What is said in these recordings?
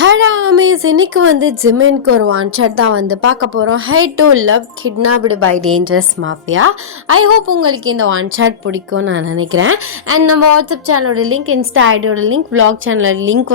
ஹராமேஸ் இன்னைக்கு ஜிமின்க்கு ஒரு one shot தான் பார்க்க போகிறோம். Hi to love kidnapped by dangerous mafia. I hope உங்களுக்கு இந்த ஒன் ஷாட் பிடிக்கும்னு நான் நினைக்கிறேன். அண்ட் நம்ம வாட்ஸ்அப் சேனலோட லிங்க், இன்ஸ்டா ஐடியோட லிங்க், வ்ளாக் சேனலோட லிங்க்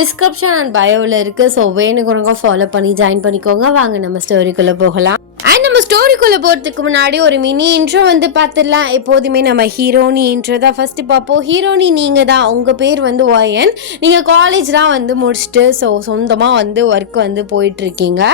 டிஸ்கிரிப்ஷன் அண்ட் பயோவில் இருக்குது. ஸோ வேணுங்கிறவங்க ஃபாலோ பண்ணி ஜாயின் பண்ணிக்கோங்க. வாங்க நம்ம ஸ்டோரிக்குள்ளே போகலாம். அண்ட் நம்ம ஸ்டோரிக்குள்ளே போகிறதுக்கு முன்னாடி ஒரு மினி இன்ட்ரோ பார்த்துடலாம். எப்போதுமே நம்ம ஹீரோனி இன்ட்ரோ தான் ஃபஸ்ட்டு பார்ப்போம். ஹீரோனி நீங்கள் தான், உங்கள் பேர் ஒயன். நீங்கள் காலேஜ்லாம் முடிச்சுட்டு சொந்தமாக ஒர்க் போயிட்டுருக்கீங்க.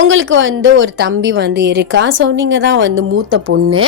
உங்களுக்கு ஒரு தம்பி இருக்கா. ஸோ நீங்கள் தான் மூத்த பொண்ணு.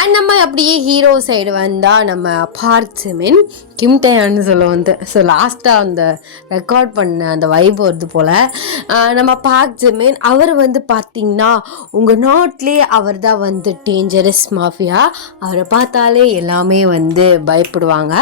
அண்ட் நம்ம அப்படியே ஹீரோ சைடு வந்தால் நம்ம பார்த் சிமின் கிம்டேயான்னு சொல்ல ஸோ லாஸ்ட்டாக அந்த ரெக்கார்ட் பண்ண அந்த வைப் வருது போல். நம்ம பார்க் ஜிமின் அவர் பார்த்திங்கன்னா உங்கள் நாட்டிலே அவர் தான் டேஞ்சரஸ் மாஃபியா. அவரை பார்த்தாலே எல்லாமே பயப்படுவாங்க.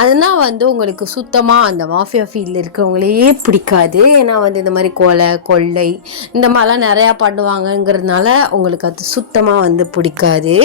அதனால் உங்களுக்கு சுத்தமாக அந்த மாஃபியா ஃபீல்டில் இருக்கிறவங்களையே பிடிக்காது. ஏன்னா இந்த மாதிரி கொலை கொள்ளை இந்த மாதிரிலாம் நிறையா பண்ணுவாங்கங்கிறதுனால உங்களுக்கு அது சுத்தமாக பிடிக்காது.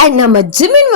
அண்ட் நம்ம ஜிமின்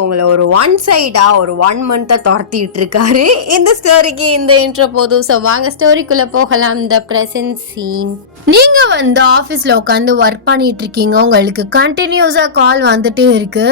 உங்களை ஒரு ஒன் சைடாக ஒரு 1 மந்த்தாக துரத்திட்டு இருக்காரு. இந்த ஸ்டோரிக்கு இந்த இன்ட்ரோ போதும். ஸோ வாங்க ஸ்டோரிக்குள்ளே போகலாம். இந்த ப்ரெசன்ட் சீன். நீங்கள் ஆஃபீஸில் உட்காந்து ஒர்க் பண்ணிட்டு இருக்கீங்க. உங்களுக்கு கண்டினியூஸாக கால் வந்துட்டே இருக்கு.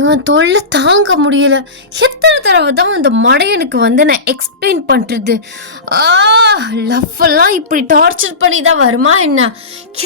இவன் தொல்லை தாங்க முடியல. எத்தனை தடவை தான் அந்த மடையனுக்கு நான் எக்ஸ்பிளைன் பண்ணுறது. லவ்வெல்லாம் இப்படி டார்ச்சர் பண்ணி தான் வருமா என்ன?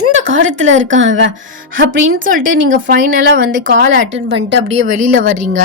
எந்த காலத்தில் இருக்கான் அவன் அப்படின்னு சொல்லிட்டு நீங்கள் ஃபைனலாக கால் அட்டன் பண்ணிட்டு அப்படியே வெளியில் வர்றீங்க.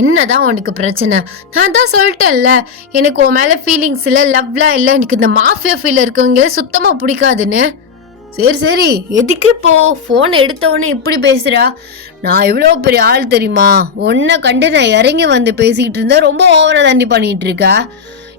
என்ன தான் உனக்கு பிரச்சனை? நான் தான் சொல்லிட்டேன்ல, எனக்கு உன் மேலே ஃபீலிங்ஸ் இல்லை, லவ்லாம் இல்லை, எனக்கு இந்த மாஃபியா ஃபீல் இருக்கவங்களே சுத்தமாக பிடிக்காதுன்னு. சரி சரி, எதுக்கு இப்போ ஃபோன் எடுத்தவொடனே இப்படி பேசுகிறா? நான் எவ்வளோ பெரிய ஆள் தெரியுமா? உன்னை கண்டு நான் இறங்கி பேசிக்கிட்டு இருந்தேன். ரொம்ப ஓவராக தாண்டி பண்ணிகிட்டு இருக்கா.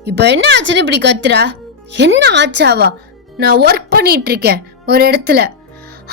இப்போ என்ன ஆச்சுன்னு இப்படி கத்துறா? என்ன ஆச்சாவா? நான் ஒர்க் பண்ணிகிட்டு இருக்கேன் ஒரு இடத்துல,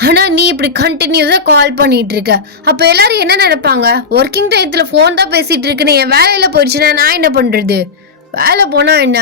ஆனால் நீ இப்படி கண்டினியூஸாக கால் பண்ணிகிட்டு இருக்க. அப்போ எல்லாரும் என்ன நினைப்பாங்க? ஒர்க்கிங் டயத்தில் ஃபோன் தான் பேசிகிட்டு இருக்குன்னு. என் வேலையில் போயிடுச்சுன்னா நான் என்ன பண்ணுறது? வேலை போனால் என்ன?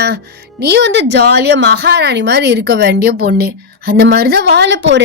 நீ ஜாலியாக மகாராணி மாதிரி இருக்க வேண்டிய பொண்ணு. அந்த மாதிரி தான் வாழ போற.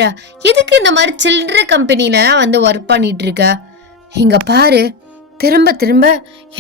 எதுக்கு இந்த மாதிரி சில்லற கம்பெனிலலாம் ஒர்க் பண்ணிட்டு இருக்க? இங்க பாரு, திரும்ப திரும்ப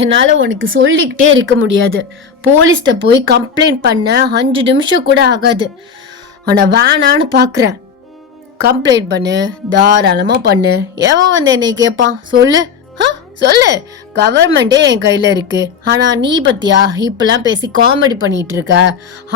என்னால் உனக்கு சொல்லிக்கிட்டே இருக்க முடியாது. போலீஸ்கிட்ட போய் கம்ப்ளைண்ட் பண்ண 5 நிமிஷம் கூட ஆகாது. ஆனால் வேணான்னு பார்க்குறேன். கம்ப்ளைண்ட் பண்ணு, தாராளமாக பண்ணு. எவன் என்னை கேட்பான்? சொல்லு சொல்லு. கவர்மெண்டே என் கையில் இருக்கு. ஆனால் நீ பத்தியா இப்பெல்லாம் பேசி காமெடி பண்ணிட்டு இருக்க.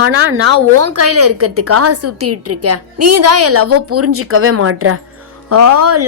ஆனால் நான் உன் கையில் இருக்கிறதுக்காக சுத்திட்டு இருக்கேன். நீ தான் என் லவ்வை புரிஞ்சிக்கவே மாட்ற.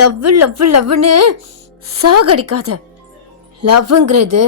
லவ் லவ் லவ்னு சாகடிக்காத. லவ்ங்கிறது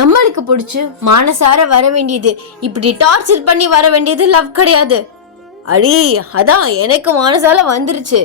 நம்மளுக்கு பிடிச்சி மனசார வர வேண்டியது. இப்படி டார்ச்சர் பண்ணி வர வேண்டியது லவ் கிடையாது. அடி, அதான் எனக்கு மனசால வந்துருச்சு,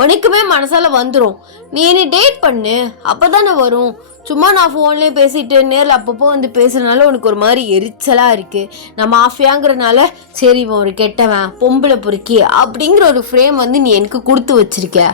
உனக்குமே மனசால வந்துடும். நீ என்னை டேட் பண்ணு, அப்போதானே வரும். சும்மா நான் ஃபோன்லேயே பேசிட்டு நேரில் அப்பப்போ பேசுறதுனால உனக்கு ஒரு மாதிரி எரிச்சலாக இருக்குது. நான் மாஃபியாங்கிறனால சரி இவன் ஒரு கெட்டவன், பொம்பளை பொறுக்கி அப்படிங்கிற ஒரு ஃப்ரேம் நீ எனக்கு கொடுத்து வச்சிருக்க.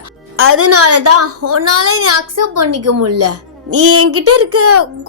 அதனால தான் உன்னால நீ அக்செப்ட் பண்ணிக்க முடியல. நீ என்கிட்ட இருக்க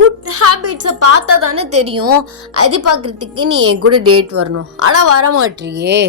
குட் ஹேபிட்ஸை பார்த்தா தானே தெரியும். அது பார்க்குறதுக்கு நீ என் கூட டேட் வரணும். ஆனால் வரமாட்டியே.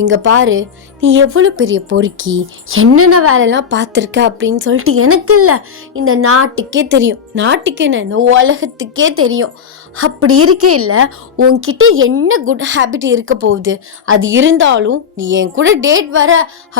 இங்கே பாரு, நீ எவ்வளோ பெரிய பொறுக்கி, என்னென்ன வேலைலாம் பார்த்துருக்க அப்படின்னு சொல்லிட்டு எனக்கு இல்லை, இந்த நாட்டுக்கே தெரியும். நாட்டுக்கு என்ன, இந்த உலகத்துக்கே தெரியும். அப்படி இருக்கே இல்லை, உன்கிட்ட என்ன குட் ஹேபிட் இருக்க போகுது? அது இருந்தாலும் நீ என் கூட டேட் வர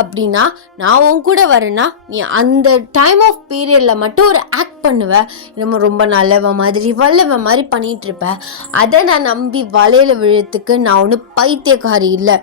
அப்படின்னா, நான் உன் கூட வரேன்னா நீ அந்த டைம் ஆஃப் பீரியடில் மட்டும் ஒரு ஆக்ட் பண்ணுவ. நம்ம ரொம்ப நல்லவ மாதிரி வல்லவ மாதிரி பண்ணிகிட்டு இருப்ப. அதை நான் நம்பி வலையில் விழுறதுக்கு நான் ஒன்றும் பைத்தியக்காரி இல்லை.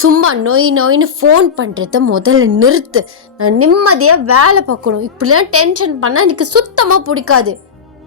சும்மா நோய் நோயின்னு ஃபோன் பண்ணுறத முதல்ல நிறுத்து. நான் நிம்மதியாக வேலை பார்க்கணும். இப்படிலாம் டென்ஷன் பண்ணால் எனக்கு சுத்தமாக பிடிக்காது.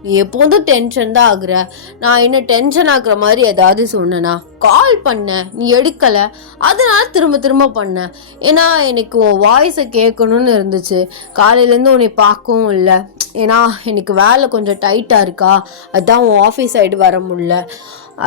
நீ எப்போதும் டென்ஷன் தான் ஆகுற. நான் என்ன டென்ஷன் ஆகுற மாதிரி ஏதாவது சொன்னேனா? கால் பண்ண, நீ எடுக்கலை, அதனால திரும்ப திரும்ப பண்ணேன். ஏன்னா எனக்கு உன் வாய்ஸை கேட்கணும்னு இருந்துச்சு. காலையிலேருந்து உன்னை பார்க்கவும் இல்லை. ஏன்னா எனக்கு வேலை கொஞ்சம் டைட்டாக இருக்கா, அதுதான் உன் ஆஃபீஸ் சைடு வர முடியல.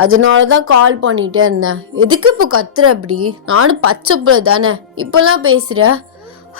அதனால தான் கால் பண்ணிகிட்டே இருந்தேன். எதுக்கு இப்போ கத்துற அப்படி? நானும் பச்சை பிள்ளை தானே இப்போல்லாம் பேசுகிற?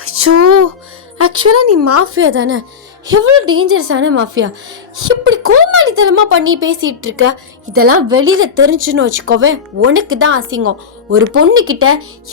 ஐயோ, ஆக்சுவலாக நீ மாஃபியா தானே? எவ்வளோ டேஞ்சரஸான மாஃபியா. இப்படி கோமாளித்தனமாக பண்ணி பேசிகிட்டு இருக்க. இதெல்லாம் வெளியில் தெரிஞ்சுன்னு வச்சுக்கோவே, உனக்கு தான் அசிங்கம். ஒரு பொண்ணுக்கிட்ட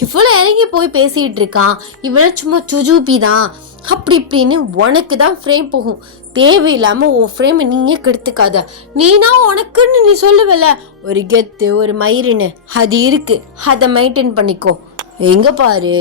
இவ்வளோ இறங்கி போய் பேசிகிட்டு இருக்கான், இவ்வளோ சும்மா சுஜூபி தான் அப்படி இப்படின்னு உனக்கு தான் ஃப்ரேம் போகும். தேவையில்லாம உன் ஃப்ரேம் நீயே கெடுத்துக்காத. நீனா உனக்குன்னு நீ சொல்லுவல ஒரு கெத்து ஒரு மயிருன்னு, அது இருக்கு, அதை மெயின்டைன் பண்ணிக்கோ. எங்க பாரு,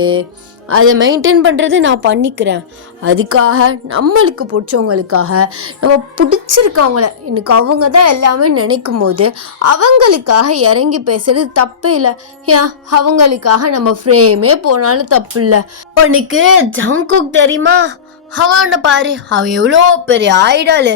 அதை மெயின்டைன் பண்ணுறது நான் பண்ணிக்கிறேன். அதுக்காக நம்மளுக்கு பிடிச்சவங்களுக்காக, நம்ம பிடிச்சிருக்கவங்கள எனக்கு அவங்க தான் எல்லாமே நினைக்கும் போது அவங்களுக்காக இறங்கி பேசுறது தப்பே இல்லை. ஏன் அவங்களுக்காக நம்ம ஃப்ரேமே போனாலும் தப்பு இல்லை. உனக்கு ஜங்குக் தெரியுமா? அவனை பாரு, அவன் எவ்வளோ பெரிய ஐடாலு.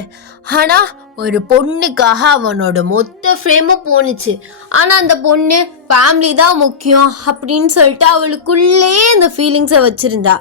ஆனா ஒரு பொண்ணுக்காக அவனோட மொத்த ஃப்ரேமும் போணுச்சு. ஆனா அந்த பொண்ணு ஃபேமிலி தான் முக்கியம் அப்படின்னு சொல்லிட்டு அவளுக்குள்ளே இந்த ஃபீலிங்ஸை வச்சிருந்தா.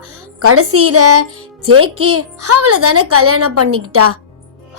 கடைசியில ஜேகே அவளை தானே கல்யாணம் பண்ணிக்கிட்டா.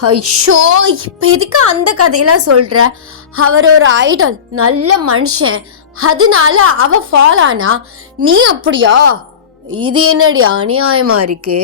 ஐயோ, இப்ப எதுக்கு அந்த கதையெல்லாம் சொல்ற? அவர் ஒரு ஐடால், நல்ல மனுஷன், அதனால அவ ஃபாலோ ஆனா நீ அப்படியா? இது என்னடி அநியாயமா இருக்கு?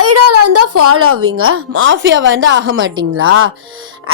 ஐடாலா இருந்தா ஃபாலோ ஆவீங்க, மாஃபியாவா இருந்தா ஆக மாட்டீங்களா?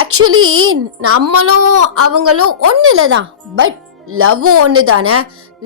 ஆக்சுவலி நம்மளும் அவங்களும் ஒன்று இல்லை தான், பட் லவ்வும் ஒன்று தானே.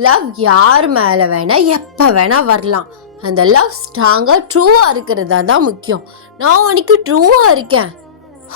லவ் யார் மேலே வேணா எப்போ வேணா வரலாம். அந்த லவ் ஸ்ட்ராங்காக ட்ரூவாக இருக்கிறதா தான் முக்கியம். நான் உனக்கு ட்ரூவாக இருக்கேன்.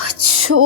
அச்சோ,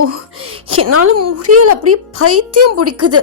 என்னால் முடியல, அப்படியே பைத்தியம் பிடிக்குது.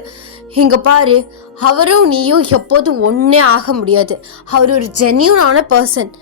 இங்க பாரு, அவரும் நீயும் எப்போதும் ஒன்னே ஆக முடியாது. அவர் ஒரு ஜென்யூனான பர்சன்.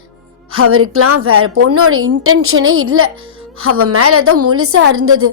அவருக்கெல்லாம் வேற பொண்ணோட இன்டென்ஷனே இல்லை. அவ மேலதான் முழுசா இருந்தது.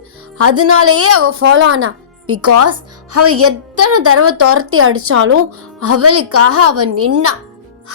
அதனாலேயே அவ ஃபாலோ ஆனா. பிகாஸ் அவ எத்தனை தடவை துரத்தி அடிச்சாலும் அவளுக்காக அவ நின்னா.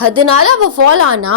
அதனால அவ ஃபாலோ ஆனா.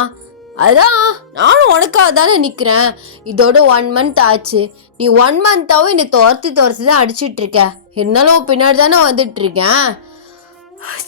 அதான் நானும் உனக்காக தானே நிக்கிறேன். இதோட 1 month ஆச்சு. நீ 1 month-ஆவும் என்னை துரத்தி தான் அடிச்சிட்டு இருக்க. இருந்தாலும் பின்னாடி தானே வந்துட்டு இருக்கேன்.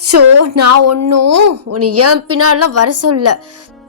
ஸோ நான் ஒன்றும் உன்னை ஏன் பின்னாடிலாம் வர சொல்ல.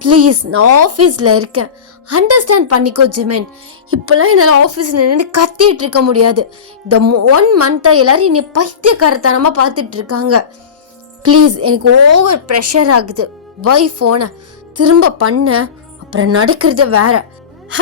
ப்ளீஸ், நான் ஆஃபீஸில் இருக்கேன், அண்டர்ஸ்டாண்ட் பண்ணிக்கோ ஜிமென். இப்போல்லாம் என்னால் ஆஃபீஸில் நின்று கத்திட்டு இருக்க முடியாது. இந்த 1 month-ஆ எல்லாரும் என்னை பைத்தியக்காரத்தனமாக பார்த்துட்டு இருக்காங்க. ப்ளீஸ், எனக்கு ஓவர் ப்ரெஷர் ஆகுது. வை ஃபோனை திரும்ப பண்ண, அப்புறம் நடக்கிறது வேற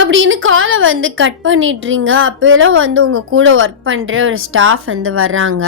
அப்படின்னு காலை வந்து கட் பண்ணிட்டுறீங்க. அப்போலாம் வந்து உங்கள் கூட ஒர்க் பண்ணுற ஒரு ஸ்டாஃப் வந்து வர்றாங்க.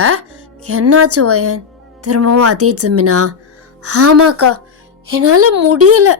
என்னாச்சு வயன்? திரும்பவும் அதே ஜிமினா? ஆமாக்கா, என்னால் முடியலை.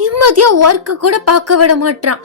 நிம்மதியாக ஒர்க்கு கூட பார்க்க விட மாட்டான்.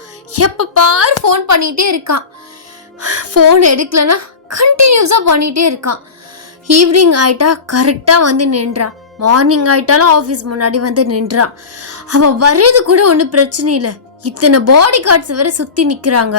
எப்போ பாரு ஃபோன் பண்ணிகிட்டே இருக்கான். ஃபோன் எடுக்கலன்னா கண்டினியூஸாக பண்ணிகிட்டே இருக்கான். ஈவினிங் ஆகிட்டா கரெக்டாக வந்து நின்றான். மார்னிங் ஆகிட்டாலும் ஆஃபீஸ் முன்னாடி வந்து நின்றான். அவன் வர்றது கூட ஒன்றும் பிரச்சனை இல்லை. இத்தனை பாடி கார்ட்ஸ் வரை சுற்றி நிற்கிறாங்க.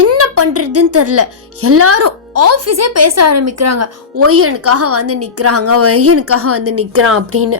என்ன பண்ணுறதுன்னு தெரில. எல்லாரும் ஆஃபீஸே பேச ஆரம்பிக்கிறாங்க. ஒய்யனுக்காக வந்து நிற்கிறாங்க, ஒய்யனுக்காக வந்து நிற்கிறான் அப்படின்னு.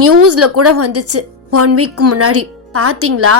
நியூஸில் கூட வந்துச்சு 1 week முன்னாடி. பார்த்தீங்களா?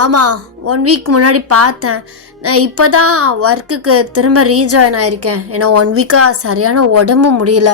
ஆமாம், 1 week முன்னாடி பார்த்தேன். நான் இப்போ தான் ஒர்க்குக்கு திரும்ப ரீஜாயின் ஆயிருக்கேன். ஏன்னா 1 week-ஆக சரியான உடம்பு முடியல.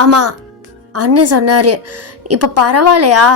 ஆமாம், அண்ணன் சொன்னார். இப்போ பரவாயில்லையா?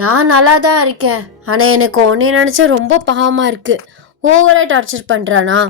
நான் நல்லா தான் இருக்கேன். ஆனால் எனக்கு ஒன்றே நினச்சா ரொம்ப பாவமாக இருக்குது. ஓவராக டார்ச்சர் பண்ணுறானா?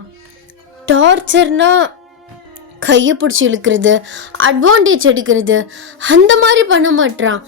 டார்ச்சர்னா கையை பிடிச்சி இழுக்கிறது, அட்வான்டேஜ் எடுக்கிறது, அந்த மாதிரி பண்ண மாட்டான்.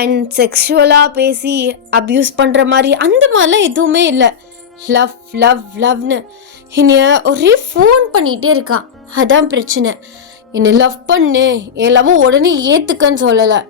அண்ட் செக்ஷுவலாக பேசி அப்யூஸ் பண்ணுற மாதிரி அந்த மாதிரிலாம் எதுவுமே இல்லை. லவ் லவ் லவ்னு என்னைய ஒரே ஃபோன் பண்ணிகிட்டே இருக்கான். அதான் பிரச்சனை. என்னை லவ் பண்ணு, என் லவ் உடனே ஏற்றுக்கன்னு சொல்லலை.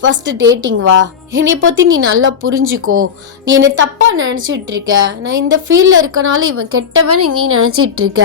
ஃபஸ்ட்டு டேட்டிங் வா, என்னை பற்றி நீ நல்லா புரிஞ்சுக்கோ. நீ என்னை தப்பாக நினச்சிட்டு இருக்க, நான் இந்த ஃபீல்டில் இருக்கனால இவன் கெட்டவன்னு நீ நினச்சிட்டு இருக்க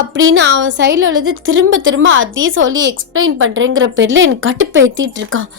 அப்படின்னு அவன் சைடில் உள்ளது திரும்ப திரும்ப அதே சொல்லி எக்ஸ்பிளைன் பண்ணுறேங்கிற பேரில் எனக்கு கட்டுப்பேற்றிட்டு இருக்கான்.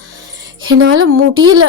என்னால் முடியல.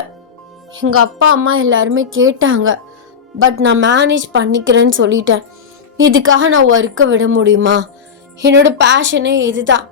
எங்கள் அப்பா அம்மா எல்லாருமே கேட்டாங்க, பட் நான் மேனேஜ் பண்ணிக்கிறேன்னு சொல்லிட்டேன். இதுக்காக நான் ஒர்க்கை விட முடியுமா? என்னோட பேஷனே இதுதான்.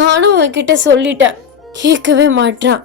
நானும் அவன்கிட்ட சொல்லிட்டேன், கேட்கவே மாட்டான்.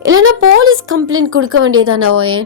இல்லைன்னா போலீஸ் கம்ப்ளைண்ட் கொடுக்க வேண்டியதானே ஓயன்?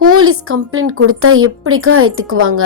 போலீஸ் கம்ப்ளைண்ட் கொடுத்தா எப்படிக்கா ஏற்றுக்குவாங்க?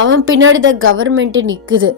அவன் பின்னாடி தான் கவர்மெண்ட்டு நிற்குது.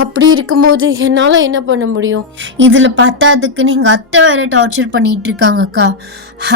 அப்படி இருக்கும்போது என்னால் என்ன பண்ண முடியும்? இதில் பத்தாதுக்குன்னு எங்கள் அத்தை வேற டார்ச்சர் பண்ணிட்டு இருக்காங்கக்கா.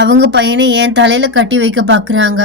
அவங்க பையனை என் தலையில் கட்டி வைக்க பார்க்குறாங்க.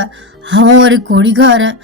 அவன் ஒரு கொடிகாரன்.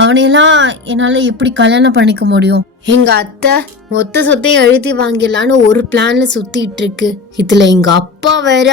அவனையெல்லாம் என்னால் எப்படி கல்யாணம் பண்ணிக்க முடியும்? எங்கள் அத்தை மொத்த சொத்தையும் எழுதி வாங்கிடலான்னு ஒரு பிளானில் சுற்றிட்டு இருக்கு. இதில் எங்கள் அப்பா வேற,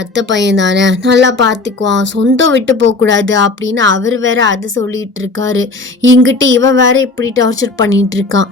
அத்தை பையன் தானே நல்லா பார்த்துக்குவான், சொந்தம் விட்டு போகக்கூடாது அப்படின்னு அவர் வேற அது சொல்லிட்டு இருக்காரு. இங்கிட்ட இவன் வேற இப்படி டார்ச்சர் பண்ணிட்டு இருக்கான்.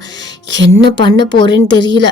என்ன பண்ண போறேன்னு தெரியல.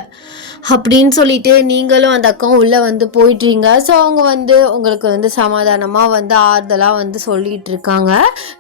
அப்படின்னு சொல்லிட்டு நீங்களும் அந்த அக்காவும் உள்ளே வந்து போயிட்டுறீங்க. ஸோ அவங்க வந்து உங்களுக்கு வந்து சமாதானமாக வந்து ஆறுதலாக வந்து சொல்லிகிட்டு இருக்காங்க.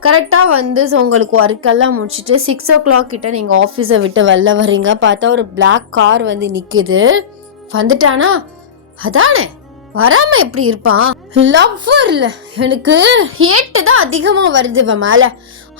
கரெக்டாக வந்து ஸோ உங்களுக்கு ஒர்க்கெல்லாம் முடிச்சுட்டு 6 o'clock கிட்ட நீங்கள் ஆஃபீஸை விட்டு வெளில வர்றீங்க. பார்த்தா ஒரு பிளாக் கார் வந்து நிற்கிது. வந்துட்டானா? அதானே, வராம எப்படி இருப்பான்? லவ்வர் இல்ல, எனக்கு ஹேட்டு தான் அதிகமா வருது இவன் மேல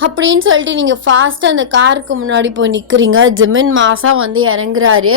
அப்படின்னு சொல்லிட்டு நீங்க ஃபாஸ்டா அந்த காருக்கு முன்னாடி போய் நிக்கிறீங்க. ஜிமின் மாசா வந்து இறங்குறாரு.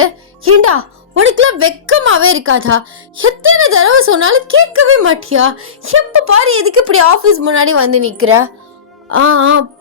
ஏண்டா உனக்குலாம் வெக்கமாவே இருக்காதா? எத்தனை தடவை சொன்னாலும் கேட்கவே மாட்டியா? எப்ப பாரு எதுக்கு இப்படி ஆபீஸ் முன்னாடி வந்து நிக்கிற?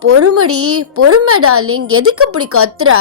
பொறுமடி, பொறுமை டார்லிங். எதுக்கு இப்படி கத்துற?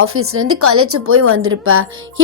ஆஃபீஸ்லேருந்து களைச்சு போய் வந்திருப்ப,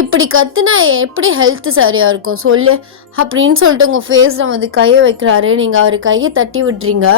இப்படி கத்துனா எப்படி ஹெல்த் சரியா இருக்கும் சொல்லு அப்படின்னு சொல்லிட்டு உங்கள் ஃபேஸில் வந்து கையை வைக்கிறாரு. நீங்கள் அவர் கையை தட்டி விட்டுறீங்க.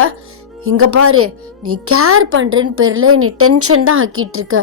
இங்கே பாரு, நீ கேர் பண்ணுறேன்னு பேரில் நீ டென்ஷன் தான் ஆக்கிட்டு இருக்க.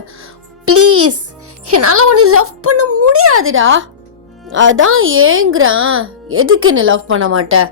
ப்ளீஸ், என்னால் உன்னை லவ் பண்ண முடியாதுடா. அதான் ஏங்குறான். எதுக்கு என்ன லவ் பண்ண மாட்டேன்?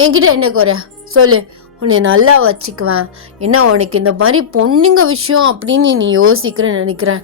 என்கிட்ட என்ன குறை சொல்லு, உன்னை நல்லா வச்சுக்குவேன். என்ன உனக்கு இந்த மாதிரி பொண்ணுங்க விஷயம் அப்படின்னு நீ யோசிக்கிறேன்னு நினைக்கிறேன்.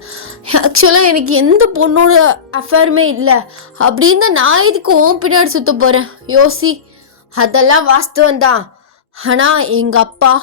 ஆக்சுவலாக எனக்கு எந்த பொண்ணோட அஃபேருமே இல்லை அப்படின்னு தான் நான் இதுக்கு ஓன் பின்னாடி சுற்ற போகிறேன். யோசி, அதெல்லாம் வாஸ்தவம் தான். ஆனால் எங்கள் அப்பா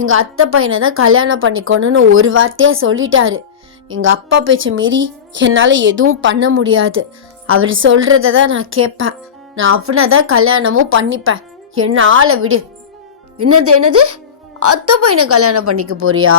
எங்கள் அத்தை பையனை தான் கல்யாணம் பண்ணிக்கணும்னு ஒரு வார்த்தையாக சொல்லிட்டாரு. எங்கள் அப்பா பேச்சை மீறி என்னால் எதுவும் பண்ண முடியாது. அவர் சொல்கிறத தான் நான் கேட்பேன். நான் அவனை தான் கல்யாணமும் பண்ணிப்பேன். என்ன ஆளை விடு. என்னது அத்தை பையனை கல்யாணம் பண்ணிக்க போறியா?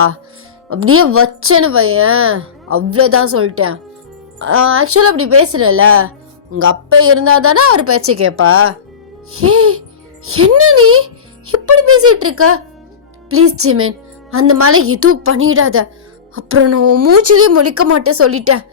அப்படியே வச்சேன்னு பையன், அவ்வளோதான் சொல்லிட்டேன். ஆக்சுவலாக அப்படி பேசுறல, உங்கள் அப்பா இருந்தால் தானே அவர் பேச்சை கேட்பா. என்ன நீ இப்படி பேசிட்டு இருக்க? ப்ளீஸ் ஜிமின், அந்த மேலே எதுவும் பண்ணிடாத. அப்புறம் நான் உன் மூச்சிலே முழிக்க மாட்டேன் சொல்லிட்டேன்.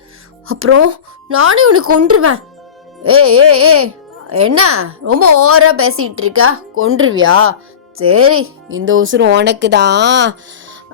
அப்புறம் நானே உனக்கு கொன்றுவேன். ஏ என்ன ரொம்ப ஓவரா பேசிட்டு இருக்கா? கொன்றுவியா? சரி, இந்த உசுறு உனக்கு தான்.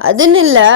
அதுன்னு இல்லை,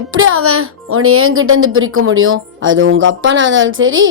எப்படி அவன் உன்னை என்கிட்ட இருந்து பிரிக்க முடியும்? அது உங்கள் அப்பனா இருந்தாலும் சரி,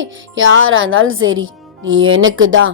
யாராக இருந்தாலும் சரி, நீ எனக்கு தான்.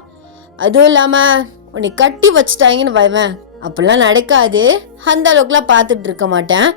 அதுவும் இல்லாமல் உன்னை கட்டி வச்சுட்டாங்கன்னு வைவேன், அப்படிலாம் நடக்காது. அந்த அளவுக்குலாம் பார்த்துட்டு இருக்க மாட்டேன்.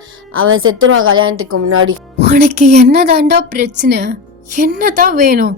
அவன் செத்துருவான் கல்யாணத்துக்கு முன்னாடி. உனக்கு என்னதாண்டா பிரச்சனை? என்னதான் வேணும்?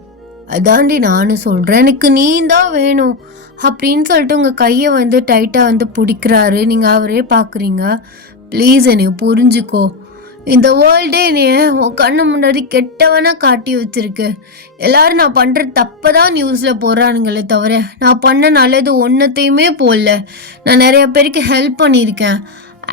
அதாண்டி நானும் சொல்கிறேன், எனக்கு நீ தான் வேணும் அப்படின்னு சொல்லிட்டு உங்கள் கையை வந்து டைட்டாக வந்து பிடிக்கிறாரு. நீங்கள் அவரே பார்க்குறீங்க. ப்ளீஸ் என்னை புரிஞ்சுக்கோ. இந்த வேர்ல்டே நீ உன் கண்ணு முன்னாடி கெட்டவனாக காட்டி வச்சிருக்கு. எல்லாரும் நான் பண்ணுற தப்பை தான் நியூஸில் போடுறானுங்களே தவிர நான் பண்ண நல்லது ஒன்றத்தையுமே போடல. நான் நிறைய பேருக்கு ஹெல்ப் பண்ணியிருக்கேன்.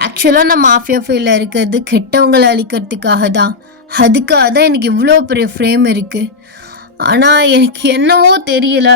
ஆக்சுவலாக நான் மாஃபியா ஃபீல்டில் இருக்கிறது கெட்டவங்களை அழிக்கிறதுக்காக தான். அதுக்காக தான் எனக்கு இவ்வளோ பெரிய ஃப்ரேம் இருக்குது. ஆனால் எனக்கு என்னவோ தெரியல,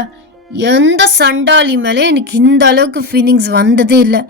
எந்த சண்டாளி மேலே எனக்கு இந்த அளவுக்கு ஃபீலிங்ஸ் வந்ததே இல்லை.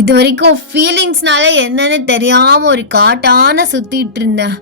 இது வரைக்கும் ஃபீலிங்ஸ்னால என்னன்னு தெரியாமல் ஒரு காட்டான சுற்றிட்டு இருந்தேன்.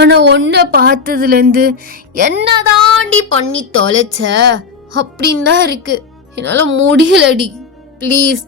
ஆனால் ஒன்றை பார்த்ததுலேருந்து என்ன தாண்டி பண்ணி தொலைச்ச அப்படின்னு தான் இருக்குது. என்னால் முடியலடி. ப்ளீஸ்,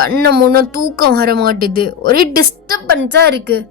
கண்ணை முன்ன தூக்கம் வர மாட்டேது. ஒரே டிஸ்டர்பன்ஸாக இருக்குது.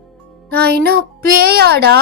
நான் இன்னும் பேயாடா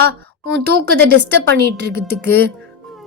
உன் தூக்கத்தை டிஸ்டர்ப் பண்ணிட்டு இருக்கிறதுக்கு?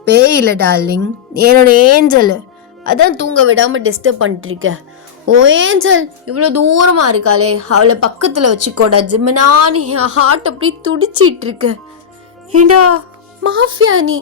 பேய் இல்லை டார்லிங், என்னோட ஏஞ்சல். அதான் தூங்க விடாமல் டிஸ்டர்ப் பண்ணிட்டுருக்க. ஓ ஏஞ்சல் இவ்வளோ தூரமாக இருக்காளே, அவளை பக்கத்தில் வச்சுக்கோடா ஜிமினான்னு என் ஹார்ட் அப்படி துடிச்சிட்டு இருக்க. ஏண்டா மாஃபியா, நீ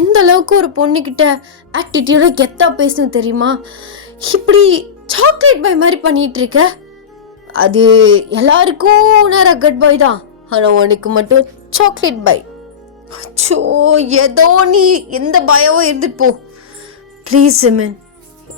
எந்த அளவுக்கு ஒரு பொண்ணுக்கிட்ட ஆட்டிடியூட கெத்தா பேசணும் தெரியுமா? இப்படி சாக்லேட் பாய் மாதிரி பண்ணிட்டு இருக்க. அது எல்லாருக்கும் நான் ரக்கட் பாய் தான், ஆனால் உனக்கு மட்டும் சாக்லேட் பாய். அச்சோ, ஏதோ நீ எந்த பயமும் இருந்துட்டு போ ப்ளீஸ் ஜிமின்.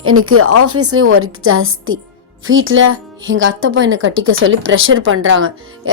எனக்கு ஆஃபீஸ்லேயும் ஒர்க் ஜாஸ்தி. வீட்டில் எங்கள் அத்தை பையனை கட்டிக்க சொல்லி ப்ரெஷர் பண்ணுறாங்க.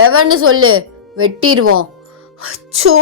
எவன்னு சொல்லு, வெட்டிடுவோம். அச்சோ,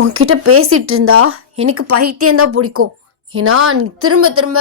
உன்கிட்ட பேசிகிட்டு இருந்தா எனக்கு பைத்தியம்தான் பிடிக்கும். ஏன்னா நீ திரும்ப திரும்ப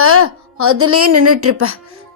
அதுலேயே நின்றுட்டுருப்ப.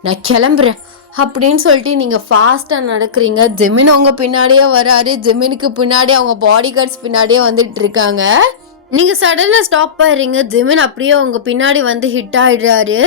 நான் கிளம்புறேன் அப்படின்னு சொல்லிட்டு நீங்கள் ஃபாஸ்ட்டாக நடக்கிறீங்க. ஜெமின் அவங்க பின்னாடியே வராரு. ஜெமினுக்கு பின்னாடி அவங்க பாடி கார்ட்ஸ் பின்னாடியே வந்துட்டு இருக்காங்க. நீங்கள் சடனாக ஸ்டாப் ஆயிடுறீங்க. ஜெமின் அப்படியே உங்கள் பின்னாடி வந்து ஹிட் ஆகிடுறாரு.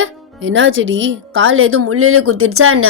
என்னாச்சுடி, கால் எதுவும் முள்ளில் குத்திருச்சா என்ன?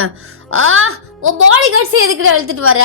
உன் பாடி கார்ட்ஸ் எதுக்கிட்ட எழுத்துட்டு வர?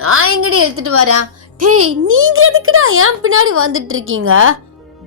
நான் எங்கடி எழுத்துட்டு வரேன்? டேய், நீங்கள் எதுக்குடா ஏன் பின்னாடி வந்துட்டு இருக்கீங்க?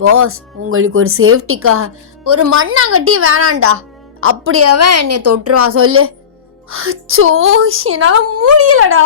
பாஸ், உங்களுக்கு ஒரு சேஃப்டிக்காக ஒரு மண்ணாங்கட்டி வேணாண்டா. அப்படியாவே என்னை தொட்டுருவான் சொல்லு. அச்சோ, என்னால் முடியலடா.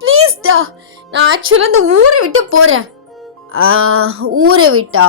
ப்ளீஸ்டா, நான் ஆக்சுவலாக இந்த ஊரை விட்டு போகிறேன். ஊரை விட்டா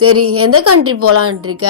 சரி, எந்த கண்ட்ரி போலான்ட்டு இருக்க?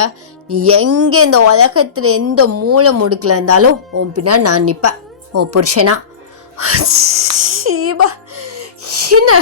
நீ எங்க இந்த உலகத்துல எந்த மூளை முடுக்கல இருந்தாலும் உன் பின்னாடி நான் நிப்பேன், உன் புருஷனா. என்ன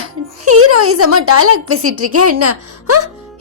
ஹீரோயிசமா டைலாக் பேசிட்டு இருக்கேன்? என்ன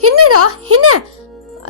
என்னடா என்ன?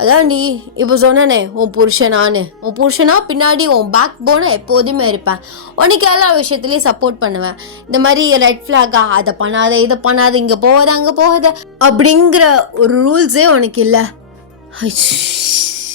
அதான் நீ இப்போ சொன்னனே உன் புருஷனா பின்னாடி உன் பேக் போனை எப்போதுமே இருப்பேன். உனக்கு எல்லா விஷயத்துலையும் சப்போர்ட் பண்ணுவேன். இந்த மாதிரி ரெட் ஃப்ளாகா அதை பண்ணாத இதை பண்ணாத இங்கே போகாத அங்கே போகாத அப்படிங்கிற ஒரு ரூல்ஸே உனக்கு இல்லை.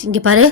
இங்கே பாரு,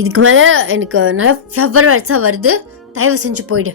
இதுக்கு மேலே எனக்கு நல்லா ஃப்ளவர் வேர்ட்ஸாக வருது, தயவு செஞ்சு போயிடு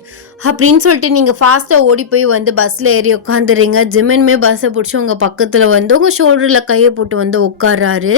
அப்படின்னு சொல்லிட்டு நீங்கள் ஃபாஸ்ட்டாக ஓடி போய் வந்து பஸ்ஸில் ஏறி உட்காந்துறீங்க. ஜிமின்மே பஸ்ஸை பிடிச்சி உங்கள் பக்கத்தில் வந்து உங்கள் ஷோல்டரில் கையை போட்டு வந்து உட்கார்றாரு.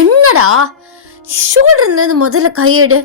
என்னடா ஷோல்டர் இருந்தது, முதல்ல கையெடு.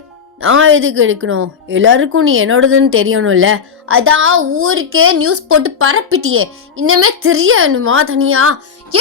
நான் எதுக்கு எடுக்கணும்? எல்லாருக்கும் நீ என்னோடதுன்னு தெரியணும்ல. அதான் ஊருக்கே நியூஸ் போட்டு பரப்பிட்டியே, இன்னமே தெரியணுமா தனியா?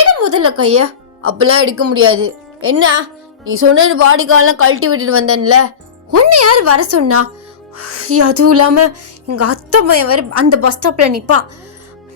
எடு முதல்ல கைய. அப்பெல்லாம் எடுக்க முடியாது. என்ன நீ சொன்னது பாடி காலெல்லாம் கழட்டி விட்டுட்டு வந்தேன்ல, உன்னை யார் வர சொன்னா? அதுவும் இல்லாம எங்க அத்தை பையன் வேற அந்த பஸ் ஸ்டாப்ல நிப்பான்.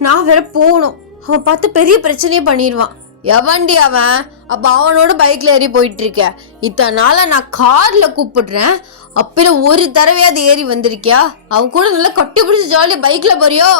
நான் வேற போகணும். அவன் பார்த்து பெரிய பிரச்சனையே பண்ணிடுவான். எவன்டி அவன்? அப்ப அவனோட பைக்ல ஏறி போயிட்டு இருக்க. இத்தனை நாளா நான் கார்ல கூப்பிடுறேன், அப்பல ஒரு தடவையாவது ஏறி வந்திருக்கியா? அவன் கூட நல்லா கட்டி பிடிச்சி ஜாலியா பைக்ல போறியோ?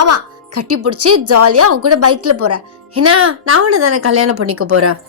ஆமா, கட்டி பிடிச்சி ஜாலியா அவன் கூட பைக்ல போறேன். ஏன்னா நான் அவனை தானே கல்யாணம் பண்ணிக்க போறேன்.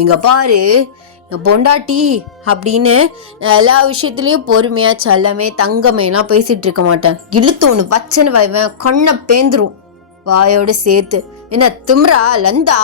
எங்க பாரு, பொண்டாட்டி அப்படின்னு எல்லா விஷயத்துலயும் பொறுமையா செல்லமே தங்கமேலாம் பேசிட்டு இருக்க மாட்டேன். இழுத்து ஒண்ணு பச்சைன்னு வைவேன், கண்ணை பேந்துரும் வாயோட சேர்த்து. என்ன திம்ரா லந்தா?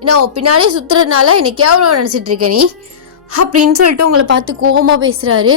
என்ன பின்னாடியே சுத்துறதுனால என்ன கேவலம் நினைச்சிட்டு இருக்க நீ அப்படின்னு சொல்லிட்டு உங்களை பார்த்து கோவமா பேசுறாரு.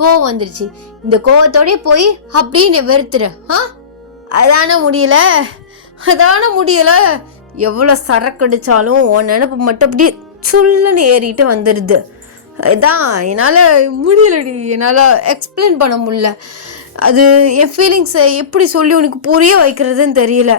கோவம் வந்துருச்சு. இந்த கோவத்தோடய போய் அப்படின்னு வெறுத்துற. அதான முடியல. எவ்வளவு சரக்கு அடிச்சாலும் உன் நினைப்பு மட்டும் அப்படி சொல்லுன்னு ஏறிட்டு வந்துடுது. இதான் என்னால் முடியலடி, என்னால் எக்ஸ்பிளைன் பண்ண முடியல. அது என் ஃபீலிங்ஸை எப்படி சொல்லி உனக்கு புரிய வைக்கிறதுன்னு தெரியல.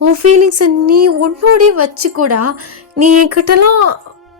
உன் ஃபீலிங்ஸை நீ உன்னோடய வச்சுக்கூடா. நீ என்கிட்டலாம்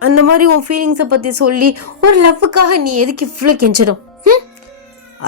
அந்த மாதிரி உன் ஃபீலிங்ஸை பற்றி சொல்லி ஒரு லவ்வுக்காக நீ எதுக்கு இவ்வளோ கெஞ்சிடும்?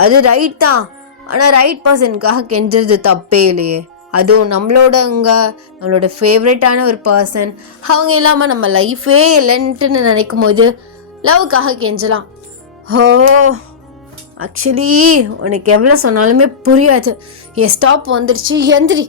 அது ரைட் தான், ஆனால் ரைட் பர்சனுக்காக கெஞ்சுறது தப்பே இல்லையே. அதுவும் நம்மளோட ஃபேவரட்டான ஒரு பர்சன், அவங்க இல்லாமல் நம்ம லைஃபே இல்லைன்ட்டு நினைக்கும் போது லவ்வுக்காக கெஞ்சலாம். ஆக்சுவலி உனக்கு எவ்வளோ சொன்னாலுமே புரியாது. என் ஸ்டாப் வந்துருச்சு, எந்திரி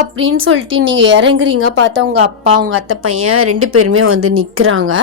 அப்படின்னு சொல்லிட்டு நீங்கள் இறங்குறீங்க. பார்த்தா உங்கள் அப்பா உங்கள் அத்தை பையன் 2 பேருமே வந்து நிற்கிறாங்க.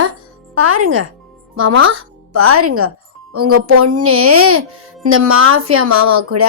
பாருங்க மாமா, பாருங்க உங்கள் பொண்ணு இந்த மாஃபியா மாமா கூட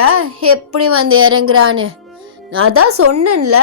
எப்படி வந்து இறங்குறான்னு. நான் தான் சொன்னேன்ல,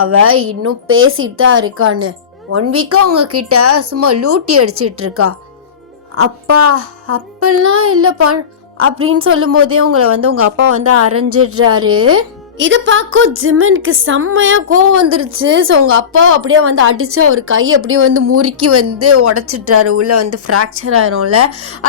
அவ இன்னும் பேசிட்டு தான் இருக்கான்னு. 1 வீக்கா உங்ககிட்ட சும்மா லூட்டி அடிச்சிட்டு இருக்கா. அப்பெல்லாம் இல்லப்பா அப்படின்னு சொல்லும் போதே உங்களை வந்து உங்க அப்பா வந்து அரைஞ்சிடுறாரு. இதை பார்க்கும் ஜிமனுக்கு செம்மையா கோவம் வந்துருச்சு. ஸோ உங்க அப்பா அப்படியே வந்து அடிச்சு அவர் கை அப்படியே வந்து முறுக்கி வந்து உடச்சிட்றாரு. உள்ள வந்து ஃப்ராக்சர் ஆயிரும்ல,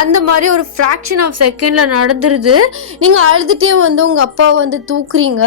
அந்த மாதிரி ஒரு ஃப்ராக்ஷன் ஆஃப் செகண்ட்ல நடந்துருது. நீங்க அழுதுட்டே வந்து உங்க அப்பா வந்து தூக்குறீங்க.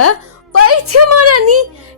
பைத்தியமான நீ,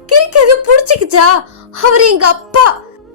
கிரிக்கெது புடிச்சுக்கிச்சா? அவர் எங்க அப்பா,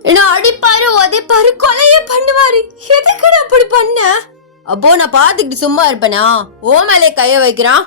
என்ன அடிப்பாரு உதைப்பாரு கொலையே பண்ணுவாரு. எதுக்கு நான் அப்படி பண்ண? அப்போ நான் பாத்துக்கிட்டு சும்மா இருப்பேனா? ஓ மேலே கைய வைக்கிறான்.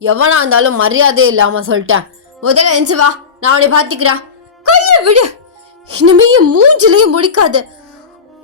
எவனா இருந்தாலும் மரியாதை இல்லாம சொல்லிட்டேன். முதல்ல எஞ்சி வா, நான் அவனை பாத்துக்கிறேன். கைய விடு. இனிமே என் மூஞ்சிலையும் முடிக்காது.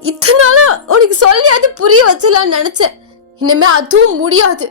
இத்தனை நாளா உனக்கு சொல்லி அது புரிய வச்சலான்னு நினைச்சேன். இனிமே அதுவும் முடியாது.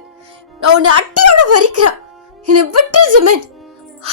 நான் உன்னை அட்டியோட வரிக்கிறேன். என்னை விட்டு ஜிமன்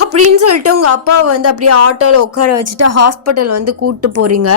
அப்படின்னு சொல்லிட்டு உங்க அப்பா வந்து அப்படியே ஆட்டோல உட்கார வச்சுட்டு ஹாஸ்பிட்டல் வந்து கூப்பிட்டு போறீங்க.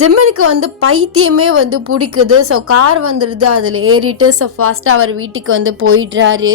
ஜிம்மனுக்கு வந்து பைத்தியமே வந்து பிடிக்குது. ஸோ கார் வந்துடுது, அதில் ஏறிட்டு ஸோ ஃபாஸ்டா அவர் வீட்டுக்கு வந்து போயிடுறாரு.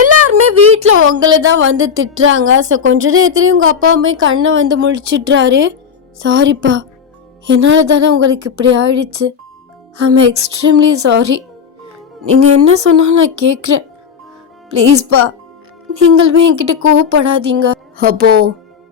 எல்லாருமே வீட்டில் உங்களை தான் வந்து திட்டுறாங்க. ஸோ கொஞ்ச நேரத்துலேயும் உங்கள் அப்பாவுமே கண்ணை வந்து முழிச்சிட்றாரு. சாரிப்பா, என்னால் தானே உங்களுக்கு இப்படி ஆயிடுச்சு. I'm extremely sorry. நீங்கள் என்ன சொன்னாலும் நான் கேட்குறேன். ப்ளீஸ்ப்பா, நீங்களுமே என்கிட்ட கோவப்படாதீங்க. அப்போ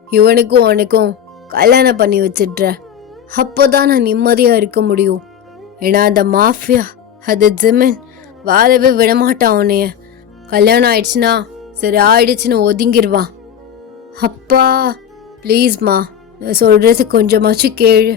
இவனுக்கும் உனக்கும் கல்யாணம் பண்ணி வச்சிட்ற. அப்போதான் நான் நிம்மதியாக இருக்க முடியும். ஏன்னா அந்த மாஃபியா, அது ஜிமன் வாழவே விடமாட்டான். அவனைய கல்யாணம் ஆயிடுச்சுன்னா சரி ஆயிடுச்சுன்னு ஒதுங்கிடுவான். அப்பா ப்ளீஸ்மா, நான் சொல்கிறது கொஞ்சமாச்சும் கேளு.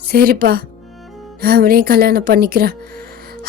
சரிப்பா, நான் அவனையும் கல்யாணம் பண்ணிக்கிறேன்.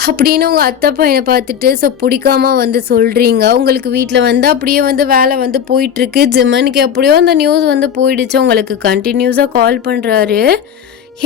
அப்படின்னு உங்கள் அத்தை பையனை பார்த்துட்டு ஸோ பிடிக்காம வந்து சொல்கிறீங்க. உங்களுக்கு வீட்டில் வந்து அப்படியே வந்து வேலை வந்து போயிட்டுருக்கு. ஜிம்மனுக்கு எப்படியோ அந்த நியூஸ் வந்து போயிடுச்சு. உங்களுக்கு கண்டினியூஸாக கால் பண்ணுறாரு.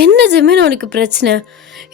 என்ன ஜிம்மன் உனக்கு பிரச்சனை?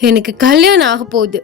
எனக்கு கல்யாணம் ஆக போகுது,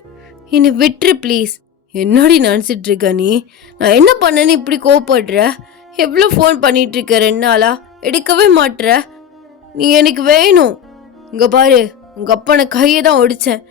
என்னை விட்டுரு ப்ளீஸ். என்னடி நினச்சிட்ருக்க நீ? நான் என்ன பண்ணேன்னு இப்படி கோவப்படுற? எவ்வளோ ஃபோன் பண்ணிகிட்ருக்க 2 நாளா, எடுக்கவே மாட்டுற. நீ எனக்கு வேணும். இங்கே பாரு, உங்கள் அப்பனை கையை தான் ஒடிச்சேன்.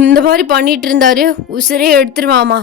இந்த மாதிரி பண்ணிட்டு இருந்தாரு, உசுரே எடுத்துருவாமா.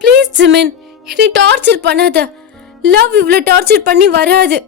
ப்ளீஸ் ஜிமின், என்னை டார்ச்சர் பண்ணாத. லவ் இவ்வளோ டார்ச்சர் பண்ணி வராது.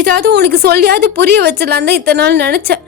ஏதாவது உனக்கு சொல்லியாவது புரிய வச்சிடலாம் தான் இத்தனை நாள் நினச்சேன்.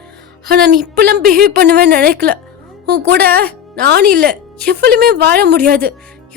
ஆனால் நீ இப்பெல்லாம் பிஹேவ் பண்ணுவேன்னு நினைக்கல. உன் கூட நான் இல்லை, எவ்வளவுமே வாழ முடியாது.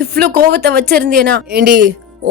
இவ்வளோ கோவத்தை வச்சிருந்தேனா? ஏண்டி,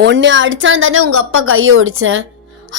ஒன்று அடிச்சான் தானே உங்கள் அப்பா கையை ஒடிச்சேன்.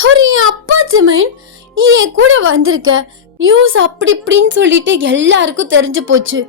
அவர் என் அப்பா ஜிமின். நீ என் கூட வந்திருக்க, நியூஸ் அப்படி இப்படின்னு சொல்லிட்டு எல்லாருக்கும் தெரிஞ்சு போச்சு.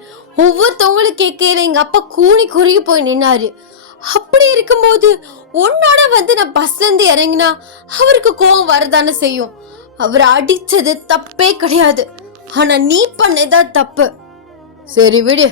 ஒவ்வொருத்தவங்களும் கேட்கல எங்கள் அப்பா கூணி குறுகி போய் நின்னாரு. அப்படி இருக்கும்போது உன்னோட வந்து நான் பஸ்லேருந்து இறங்கினா அவருக்கு கோவம் வரதானே செய்யும். அவர் அடிச்சது தப்பே கிடையாது, ஆனால் நீ பண்ணதான் தப்பு. சரி விடு,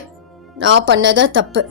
நான் பண்ணதான் தப்பு.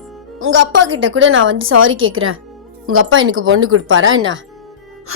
உங்கள் அப்பா கிட்ட கூட நான் வந்து சாரி கேட்குறேன். உங்கள் அப்பா எனக்கு பொண்ணு கொடுப்பாரா என்ன?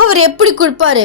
அவர் எப்படி கொடுப்பாரு?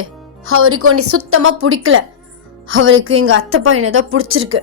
அவருக்கு ஒன்று சுத்தமாக பிடிக்கல. அவருக்கு எங்கள் அத்தை பையனை தான் பிடிச்சிருக்கு.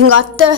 எங்கள் அத்தை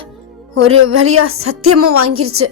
ஒரு வழியாக சத்தியமாக வாங்கிருச்சு.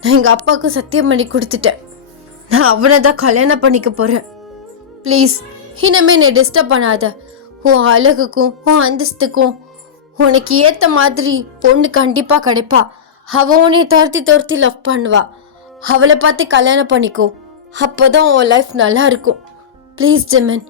நான் எங்கள் அப்பாவுக்கு சத்தியம் பண்ணி கொடுத்துட்டேன். நான் அவனை தான் கல்யாணம் பண்ணிக்க போகிறேன். ப்ளீஸ் இனிமே என்னை டிஸ்டர்ப் பண்ணாத. உன் அழகுக்கும் உன் அந்தஸ்துக்கும் உனக்கு ஏற்ற மாதிரி பொண்ணு கண்டிப்பாக கிடைப்பா. அவள் உன்னை துரத்தி லவ் பண்ணுவா. அவளை பார்த்து கல்யாணம் பண்ணிக்கோ, அப்போதான் உன் லைஃப் நல்லா இருக்கும். ப்ளீஸ் ஜிமின்,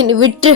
என்னை விட்டு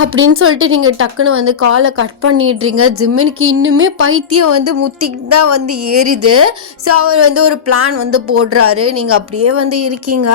அப்படின்னு சொல்லிட்டு நீங்கள் டக்குன்னு வந்து காலை கட் பண்ணிடுறீங்க. ஜிம்மினுக்கு இன்னுமே பைத்தியம் வந்து முத்திக்கு தான் வந்து ஏறிது. ஸோ அவர் வந்து ஒரு பிளான் வந்து போடுறாரு. நீங்கள் அப்படியே வந்து இருக்கீங்க.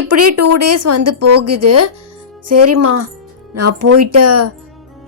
இப்படியே 2 days வந்து போகுது. சரிம்மா, நான் போயிட்டு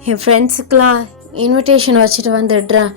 என் ஃப்ரெண்ட்ஸுக்கெலாம் இன்விடேஷன் வச்சுட்டு வந்துடுறேன்.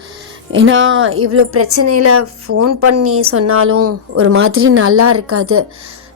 ஏன்னா இவ்வளோ பிரச்சனையில் ஃபோன் பண்ணி சொன்னாலும் ஒரு மாதிரி நல்லா இருக்காது.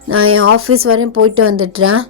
நான் என் ஆஃபீஸ் வரையும் போயிட்டு வந்துடுறேன்.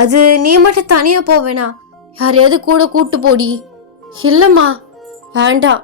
அது நீ மட்டும் தனியாக போவேணா, யாரையாவது கூட கூட்டு போடி. இல்லைம்மா வேண்டாம்,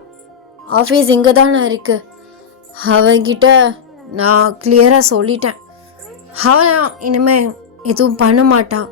ஆஃபீஸ் இங்கே தானே இருக்குது. அவன்கிட்ட நான் கிளியராக சொல்லிட்டேன். அவன் இனிமேல் எதுவும் பண்ண மாட்டான்.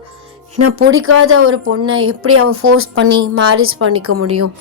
ஏன்னா பிடிக்காத ஒரு பொண்ணை எப்படி அவன் ஃபோர்ஸ் பண்ணி மேரேஜ் பண்ணிக்க முடியும்?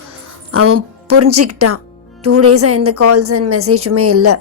அவன் புரிஞ்சுக்கிட்டான். 2 days-ஆக எந்த கால்ஸ் அண்ட் மெசேஜுமே இல்லை.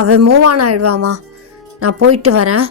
அவன் மூவ் ஆன் ஆகிடுவாமா. நான் போயிட்டு வரேன்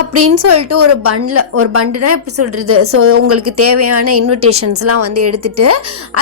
அப்படின்னு சொல்லிட்டு ஒரு பண்டுனா எப்படி சொல்கிறது, ஸோ உங்களுக்கு தேவையான இன்விடேஷன்ஸ்லாம் வந்து எடுத்துகிட்டு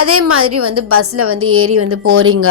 அதே மாதிரி வந்து பஸ்ஸில் வந்து ஏறி வந்து போகிறீங்க.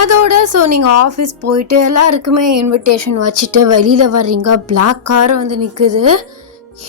அதோட ஸோ நீங்கள் ஆஃபீஸ் போயிட்டு எல்லாருக்குமே இன்விடேஷன் வச்சுட்டு வெளியில் வர்றீங்க. பிளாக் கார் வந்து நிற்குது.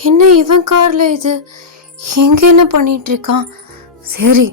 என்ன இவன் காரில் இது? எங்கே என்ன பண்ணிகிட்ருக்கான்? சரி,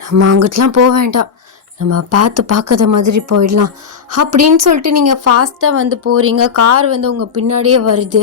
நம்ம அங்கிட்டலாம் போக வேண்டாம், நம்ம பார்க்காத மாதிரி போயிடலாம் அப்படின்னு சொல்லிட்டு நீங்கள் ஃபாஸ்ட்டாக வந்து போகிறீங்க. கார் வந்து உங்கள் பின்னாடியே வருது.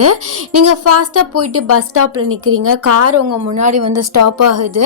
நீங்கள் ஃபாஸ்ட்டாக போயிட்டு பஸ் ஸ்டாப்பில் நிற்கிறீங்க. கார் உங்கள் முன்னாடி வந்து ஸ்டாப் ஆகுது.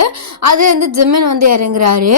அது வந்து ஜிம்மன் வந்து இறங்குறாரு.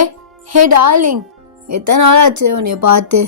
ஹே டார்லிங், எத்தனை நாளாச்சு உன்னை பார்த்து?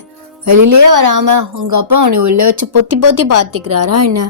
வெளியிலே வராமல் உங்கள் அப்பா உன்னை உள்ளே வச்சு பொத்தி பார்த்துக்கிறாரா என்ன?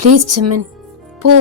ப்ளீஸ் ஜிம்மன் போ,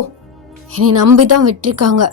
என்னை நம்பி தான் விட்டுருக்காங்க.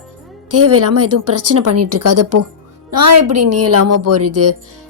தேவையில்லாமல் எதுவும் பிரச்சனை பண்ணிகிட்டு இருக்காத போ. நான் எப்படி நீ இல்லாமல் போகிறது?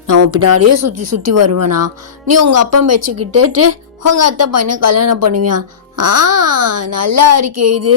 நான் பின்னாடியே சுற்றி வருவேனா? நீ உங்கள் அப்பா வச்சுக்கிட்டு உங்கள் அத்தை பையனை கல்யாணம் பண்ணுவியா? நல்லா இருக்கே இது.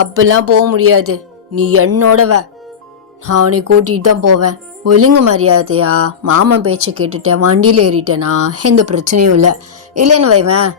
அப்பெல்லாம் போக முடியாது, நீ என்னோடவ. நான் அவனை கூட்டிகிட்டு தான் போவேன். ஒழுங்கு மரியாதையா மாமன் பேச்சை கேட்டுட்டேன், வண்டியில் ஏறிட்டேனா எந்த பிரச்சனையும் இல்லை. இல்லைன்னு வைவேன்,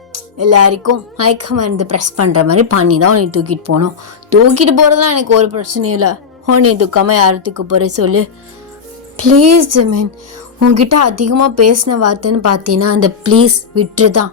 எல்லாருக்கும் மயக்கம் வந்து ப்ரெஸ் பண்ணுற மாதிரி பண்ணி தான் உன்னை தூக்கிட்டு போகணும். தூக்கிட்டு போகிறதுலாம் எனக்கு ஒரு பிரச்சனையும் இல்லை. உன்னை தூக்காமல் யாரத்துக்கு போகிற சொல்லு. ப்ளீஸ் ஜிமின், உங்ககிட்ட அதிகமாக பேசின வார்த்தைன்னு பார்த்தீங்கன்னா அந்த ப்ளீஸ் விட்டுரு தான்.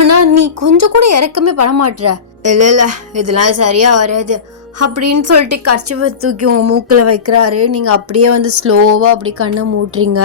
ஆனால் நீ கொஞ்சம் கூட இறக்கமே பட மாட்டுற. இல்லை இதெல்லாம் சரியாக வராது அப்படின்னு சொல்லிட்டு கர்ச்சிவை தூக்கி உங்கள் மூக்கில் வைக்கிறாரு. நீங்கள் அப்படியே வந்து ஸ்லோவாக அப்படி கண்ணை மூட்டுறீங்க.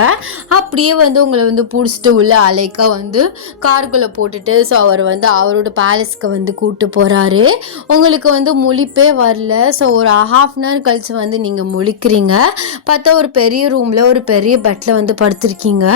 அப்படியே வந்து உங்களை வந்து பிடிச்சிட்டு உள்ள அலைக்கா வந்து காருக்குள்ளே போட்டுட்டு ஸோ அவர் வந்து அவரோட பேலஸ்க்கு வந்து கூப்பிட்டு போகிறாரு. உங்களுக்கு வந்து முழிப்பே வரல. ஸோ ஒரு 1/2 hour கழித்து வந்து நீங்கள் முழிக்கிறீங்க. பார்த்தா ஒரு பெரிய ரூமில் ஒரு பெரிய பெட்டில் வந்து படுத்திருக்கீங்க.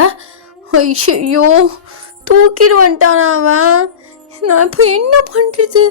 ஐயோ, தூக்கிட்டு வந்துட்டான் அவன். நான் இப்போ என்ன பண்ணுறது?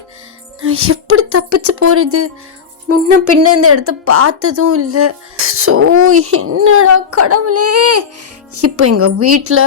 நான் எப்படி தப்பிச்சு போகிறது? முன்ன பின்ன இந்த இடத்த பார்த்ததும் இல்லை. ஸோ என்னடா கடவுளே, இப்போ எங்கள் வீட்டில்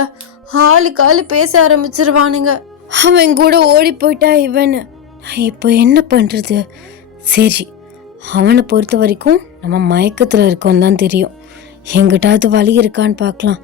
ஆளுக்கு ஆளு பேச ஆரம்பிச்சிருவானுங்க. அவன் கூட ஓடி போயிட்டா இவனு. நான் இப்போ என்ன பண்றது? சரி, அவனை பொறுத்த வரைக்கும் நம்ம மயக்கத்தில் இருக்கோம் தான் தெரியும். எங்கிட்டாவது வழி இருக்கான்னு பார்க்கலாம்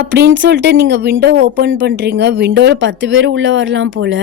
அப்படின்னு சொல்லிட்டு நீங்கள் விண்டோ ஓப்பன் பண்ணுறீங்க. விண்டோவில் 10 பேர் உள்ளே வரலாம் போல.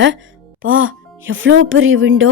பா, எவ்வளோ பெரிய விண்டோ!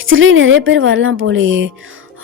இதுலேயே நிறைய பேர் வரலாம் போலையே.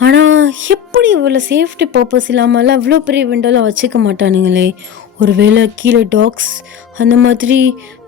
ஆனால் எப்படி இவ்வளோ சேஃப்டி பர்பஸ் இல்லாமலாம் இவ்வளோ பெரிய விண்டோலாம் வச்சுக்க மாட்டானுங்களே? ஒருவேளை கீழே டாக்ஸ் அந்த மாதிரி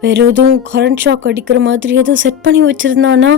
வேறு எதுவும் கரண்ட் ஷாக் அடிக்கிற மாதிரி எதுவும் செட் பண்ணி வச்சுருந்தானா?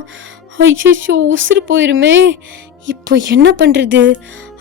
ஐயோ, உசுறு போயிருமே. இப்போ என்ன பண்ணுறது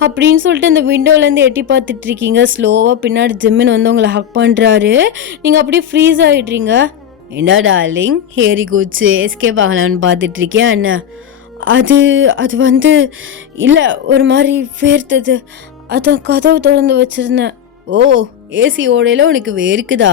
அப்படின்னு சொல்லிட்டு அந்த விண்டோலேருந்து எட்டி பார்த்துட்டு இருக்கீங்க. ஸ்லோவாக பின்னாடி ஜிம்மின் வந்து உங்களை ஹக் பண்ணுறாரு. நீங்கள் அப்படியே ஃப்ரீஸ் ஆகிடுறீங்க. என்ன டார்லிங், ஹேரி குச்சி எஸ்கேப் ஆகலான்னு பார்த்துட்டு இருக்கேன் என்ன? அது வந்து இல்லை, ஒரு மாதிரி வேர்த்தது, அதான் கதவு திறந்து வச்சுருந்தேன். ஓ, ஏசி ஓடையில் உனக்கு வேர்க்குதா?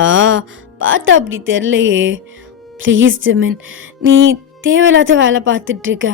பார்த்தா அப்படி தெரிலையே. ப்ளீஸ் ஜிமின், நீ தேவையில்லாத வேலை பார்த்துட்ருக்க.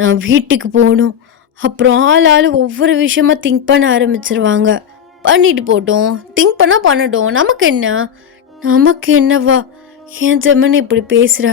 நான் வீட்டுக்கு போகணும். அப்புறம் ஆள் ஒவ்வொரு விஷயமா திங்க் பண்ண ஆரம்பிச்சிருவாங்க. பண்ணிட்டு போட்டோம், திங்க் பண்ணால் பண்ணட்டும், நமக்கு என்னவா? ஏன் ஜெமன் இப்படி பேசுகிற?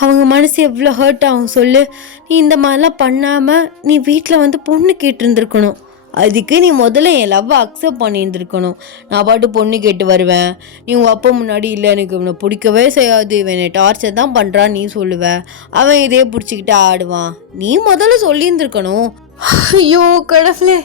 அவங்க மனசு எவ்வளோ ஹர்ட் ஆகும் சொல்லு. நீ இந்த மாதிரிலாம் பண்ணாமல் நீ வீட்டில் வந்து பொண்ணு கேட்டுருந்துருக்கணும். அதுக்கு நீ முதல்ல என் லவ்வை அக்செப்ட் பண்ணியிருந்துருக்கணும். நான் பாட்டு பொண்ணு கேட்டு வருவேன், நீ உங்கள் அப்பா முன்னாடி இல்லை எனக்கு இவனை பிடிக்கவே செய்யாது, இவனை டார்ச்சர் தான் பண்ணுறான்னு நீ சொல்லுவ, அவன் இதே பிடிச்சிக்கிட்டு ஆடுவான். நீ முதல்ல சொல்லியிருந்துருக்கணும். ஐயோ கடவுளே,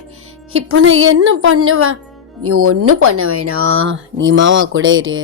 இப்போ நான் என்ன பண்ணுவேன்? நீ ஒன்றும் பண்ண வேணாம், நீ மாமா கூட இரு.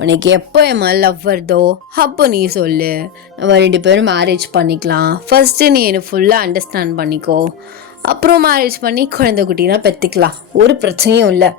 உனக்கு எப்போ என் மேலே லவ் வருதோ அப்போ நீ சொல்லு, நம்ம 2 பேரும் மேரேஜ் பண்ணிக்கலாம். ஃபஸ்ட்டு நீ என்னை ஃபுல்லாக அண்டர்ஸ்டாண்ட் பண்ணிக்கோ, அப்புறம் மேரேஜ் பண்ணி குழந்தை குட்டினா பெற்றுக்கலாம், ஒரு பிரச்சனையும் இல்லை.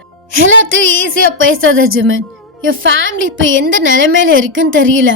எல்லாத்தையும் ஈஸியாக பேசாத ஜிமன். என் ஃபேமிலி இப்போ எந்த நிலைமையில இருக்குன்னு தெரியல.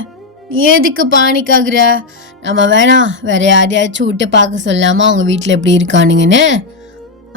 நீ எதுக்கு பானிக் ஆகுற? நம்ம வேற யாரையாச்சும் விட்டு பார்க்க சொல்லாமா அவங்க வீட்டில் எப்படி இருக்கானுங்கன்னு?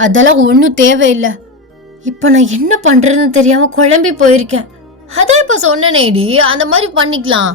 அதெல்லாம் ஒன்றும் தேவையில்லை. இப்போ நான் என்ன பண்ணுறதுன்னு தெரியாமல் குழம்பி போயிருக்கேன். அதான் இப்போ சொன்னேனேடி, அந்த மாதிரி பண்ணிக்கலாம்.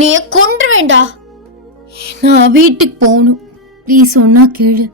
நீ கொன்று வேண்டா. நான் வீட்டுக்கு போகணும், ப்ளீஸ் சொன்னா கேளு.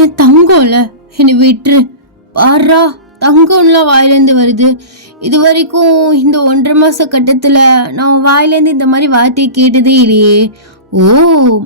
என் தங்கம்ல, என்னை விட்டுரு. பாரா, தங்கம்லாம் வாயிலேருந்து வருது. இது வரைக்கும் இந்த 1.5 மாச கட்டத்தில் நான் வாயிலேருந்து இந்த மாதிரி வார்த்தையை கேட்டதே இல்லையே. ஓ,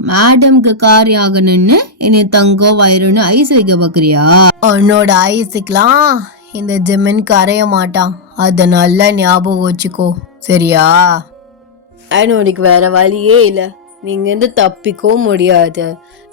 மேடம்க்கு காரியம் ஆகணும்னு என்னை தங்கம் வயிறுன்னு ஐஸ் வைக்க பார்க்குறியா? உன்னோட ஐஸுக்கெலாம் இந்த ஜிமின் கரைய மாட்டான், அதை நல்லா ஞாபகம் வச்சுக்கோ, சரியா? உனக்கு வேற வழியே இல்லை, நீங்க இருந்து தப்பிக்கவும் முடியாது.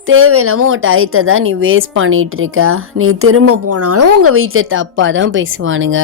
தேவையில்லாம ஒரு டயத்தை தான் நீ வேஸ்ட் பண்ணிட்டு இருக்க. நீ திரும்ப போனாலும் உங்க வீட்டில் தப்பா தான் பேசுவானுங்க.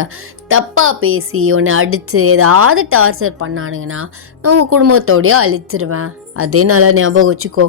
தப்பா பேசி உன்னை அடிச்சு ஏதாவது டார்ச்சர் பண்ணானுங்கன்னா நான் உங்க குடும்பத்தோடய அழிச்சிருவேன். அதே நல்லா ஞாபகம் வச்சுக்கோ.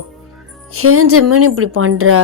ஏன் ஜெமின் இப்படி பண்ற?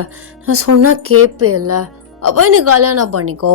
நான் சொன்னா கேட்பே இல்லை. அப்போ நீ கல்யாணம் பண்ணிக்கோ.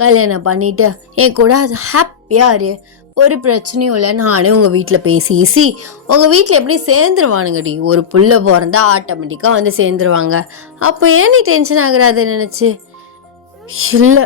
கல்யாணம் பண்ணிட்டு என் கூட அது ஹாப்பியா இரு, ஒரு பிரச்சனையும் இல்லை. நானே உங்கள் வீட்டில் பேசி உங்கள் வீட்டில் எப்படி சேர்ந்துருவானுங்கடி. ஒரு புள்ள பிறந்தா ஆட்டோமேட்டிக்காக வந்து சேர்ந்துருவாங்க. அப்போ ஏன் நீ டென்ஷன் ஆகுறாத நினச்சி? இல்லை,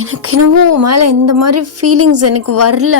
எனக்கு என்னமோ மேலே இந்த மாதிரி ஃபீலிங்ஸ் எனக்கு வரல.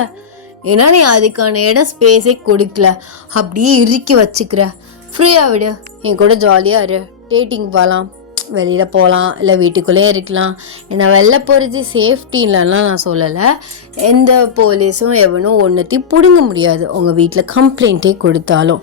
ஏன்னா நீ அதுக்கான இடம் ஸ்பேஸே கொடுக்கல, அப்படியே இறுக்கி வச்சுக்கிற. ஃப்ரீயாக விடு, என் கூட ஜாலியாக இரு. டேட்டிங் போகலாம், வெளியில் போகலாம், இல்லை வீட்டுக்குள்ளேயே இருக்கலாம். ஏன்னா வெளில போகிறது சேஃப்டி இல்லைன்னா நான் சொல்லலை. எந்த போலீஸும் எவனும் ஒன்றுத்தையும் பிடுங்க முடியாது உங்கள் வீட்டில் கம்ப்ளைண்ட்டே கொடுத்தாலும்.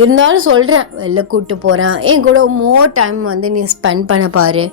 இருந்தாலும் சொல்கிறேன், வெளில கூப்பிட்டு போகிறேன், என் கூட மோர் டைம் வந்து நீ ஸ்பெண்ட் பண்ண பாரு.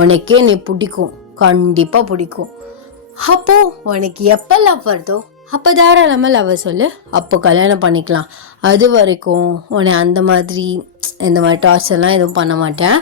உனக்கே நீ பிடிக்கும், கண்டிப்பாக பிடிக்கும். அப்போது உனக்கு எப்போ லவ் வருதோ அப்போ தாராளமாக லவ் சொல்லு, அப்போ கல்யாணம் பண்ணிக்கலாம். அது வரைக்கும் உன்னை அந்த மாதிரி இந்த மாதிரி டார்ச்சர்லாம் எதுவும் பண்ண மாட்டேன்.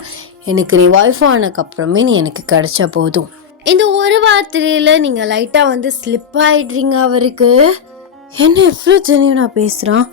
எனக்கு நீ ஒய்ஃப் ஆனதுக்கப்புறமே நீ எனக்கு கிடைச்சா போதும். இந்த ஒரு வார்த்தையில் நீங்கள் லைட்டாக வந்து ஸ்லிப் ஆகிடுறீங்க. அவருக்கு என்ன எவ்வளோ ஜெனியூனாக பேசுகிறான்.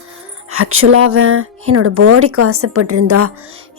ஆக்சுவலாக அவன் என்னோடய பாடிக்கு ஆசைப்பட்டிருந்தா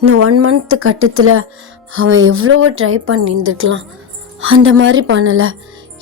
இந்த 1 மந்த் கட்டத்தில் அவன் எவ்வளவோ ட்ரை பண்ணியிருந்துருக்கலாம். அந்த மாதிரி பண்ணலை.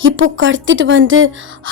இப்போ கடத்திட்டு வந்து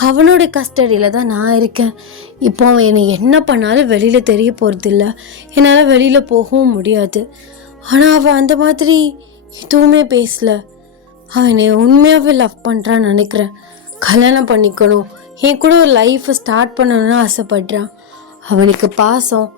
அவனோட கஸ்டடியில் தான் நான் இருக்கேன். இப்போ அவன் என்னை என்ன பண்ணாலும் வெளியில் தெரிய போகிறதில்ல, என்னால் வெளியில் போகவும் முடியாது. ஆனால் அவன் அந்த மாதிரி எதுவுமே பேசலை. அவன் என்னை உண்மையாகவே லவ் பண்ணுறான்னு நினைக்கிறேன். கல்யாணம் பண்ணிக்கணும், என் கூட ஒரு லைஃப்பை ஸ்டார்ட் பண்ணணும்னு ஆசைப்படுறான். அவனுக்கு பாசம்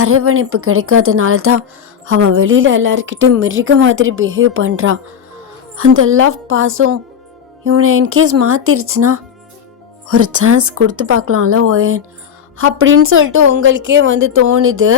அரவணைப்பு கிடைக்காதனால தான் அவன் வெளியில் எல்லாருக்கிட்டையும் மிருக மாதிரி பிஹேவ் பண்ணுறான். அந்த லவ் பாசம் இவனை இன்கேஸ் மாற்றிருச்சுன்னா ஒரு சான்ஸ் கொடுத்து பார்க்கலாம்ல ஓயன் அப்படின்னு சொல்லிட்டு உங்களுக்கே வந்து தோணுது.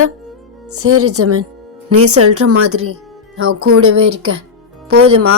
சரி ஜமன், நீ சொல்கிற மாதிரி நான் கூடவே இருக்கேன், போதுமா?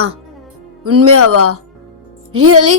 உண்மையாவா? ரியலி?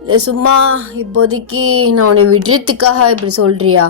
இல்லை சும்மா இப்போதைக்கு நான் உன்னை விடுறதுக்காக இப்படி சொல்கிறியா?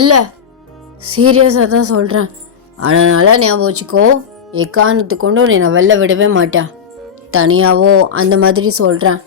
இல்லை, சீரியஸாக தான் சொல்கிறேன். ஆனால் நல்லா ஞாபகம் வச்சுக்கோ, எக்காரணத்து கொண்டு உன்னை நான் வெளில விடவே மாட்டேன். தனியாவோ அந்த மாதிரி சொல்கிறேன்.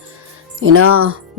ஏன்னா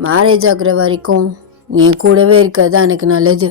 மேரேஜ் ஆகுற வரைக்கும் நீ கூடவே இருக்கிறது தான் எனக்கு நல்லது.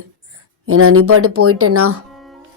ஏன்னா நீ பாட்டு போயிட்டேன்னா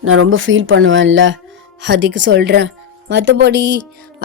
நான் ரொம்ப ஃபீல் பண்ணுவேன்ல, அதுக்கு சொல்கிறேன். மற்றபடி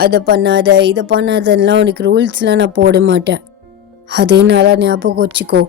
அதை பண்ணாத இதை பண்ணாதன்னெலாம் உனக்கு ரூல்ஸ்லாம் நான் போட மாட்டேன். அதே நாளாக ஞாபகம் வச்சுக்கோ.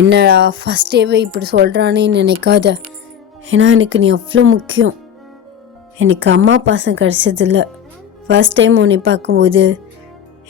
என்னடா ஃபஸ்ட் டேவே இப்படி சொல்கிறானே நினைக்காத. ஏன்னா எனக்கு நீ அவ்வளோ முக்கியம். எனக்கு அம்மா பாசம் கிடச்சதில்ல. ஃபர்ஸ்ட் டைம் உன்னை பார்க்கும்போது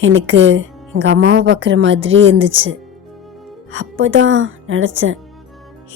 எனக்கு எங்கள் அம்மாவை பார்க்குற மாதிரியே இருந்துச்சு. அப்போ தான் நினச்சேன்,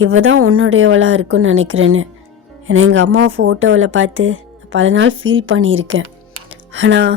இவ தான் உன்னுடையவளாக இருக்குன்னு நினைக்கிறேன்னு. ஏன்னா எங்கள் அம்மா ஃபோட்டோவில் பார்த்து நான் பல நாள் ஃபீல் பண்ணியிருக்கேன். ஆனால்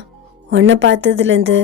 உன்னை பார்த்ததுலேருந்து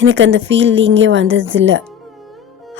எனக்கு அந்த ஃபீலிங்கே வந்ததில்லை.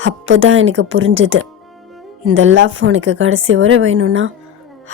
அப்போ தான் எனக்கு புரிஞ்சது, இந்த லவ் உனக்கு கடைசி வரை வேணும்னா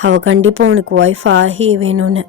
அவள் கண்டிப்பாக உனக்கு ஒய்ஃப் ஆகி வேணும்னு.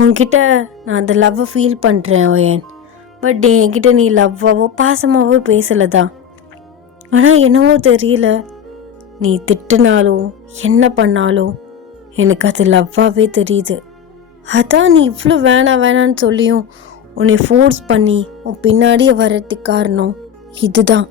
உன்கிட்ட நான் அந்த லவ்வை ஃபீல் பண்ணுறேன் ஓயன். பட் என்கிட்ட நீ லவ்வாவோ பாசமாவோ பேசலை தான். ஆனால் என்னவோ தெரியல, நீ திட்டினாலும் என்ன பண்ணாலும் எனக்கு அது லவ்வாகவே தெரியுது. அதான் நீ இவ்வளோ வேணான்னு சொல்லியும் உன்னை ஃபோர்ஸ் பண்ணி உன் பின்னாடியே வர்றதுக்கு காரணம் இதுதான்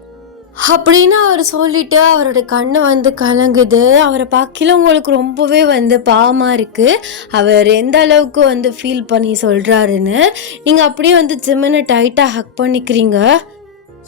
அப்படின்னு அவர் சொல்லிட்டு அவரோட கண்ணை வந்து கலங்குது. அவரை பார்க்கல உங்களுக்கு ரொம்பவே வந்து பாவமாக இருக்குது. அவர் எந்த அளவுக்கு வந்து ஃபீல் பண்ணி சொல்கிறாருன்னு. நீங்கள் அப்படியே வந்து ஜிம்மனை டைட்டாக ஹக் பண்ணிக்கிறீங்க.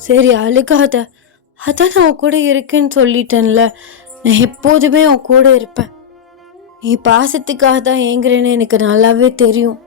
சரி அழுகாத, அதான் நான் உன் கூட இருக்கேன்னு சொல்லிட்டேன்ல, நான் எப்போதுமே உன் கூட இருப்பேன். நீ பாசத்துக்காக தான் ஏங்குறேன்னு எனக்கு நல்லாவே தெரியும்.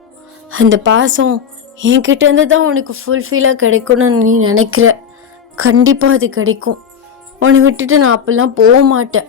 அந்த பாசம் என்கிட்ட இருந்து தான் உனக்கு ஃபுல்ஃபில்லாக கிடைக்கணும்னு நீ நினைக்கிற. கண்டிப்பாக அது கிடைக்கும். உன்னை விட்டுட்டு நான் அப்பெல்லாம் போக மாட்டேன்.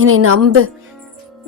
என்னை நம்பு,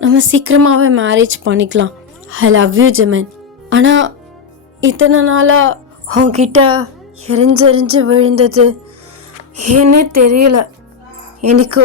நம்ம சீக்கிரமாகவே மேரேஜ் பண்ணிக்கலாம். I love you ஜெமன். ஆனால் இத்தனை நாளாக உன்கிட்ட எரிஞ்செறிஞ்சு விழுந்தது ஏன்னே தெரியல. எனக்கு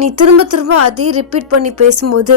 நீ திரும்ப திரும்ப அதே ரிப்பீட் பண்ணி பேசும்போது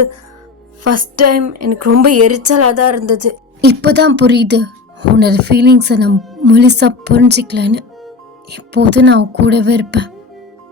ஃபஸ்ட் டைம் எனக்கு ரொம்ப எரிச்சலாக தான் இருந்தது. இப்போ தான் புரியுது உன்னோட ஃபீலிங்ஸை நான் முழுசாக புரிஞ்சிக்கலன்னு. எப்போதும் நான் கூடவே இருப்பேன்.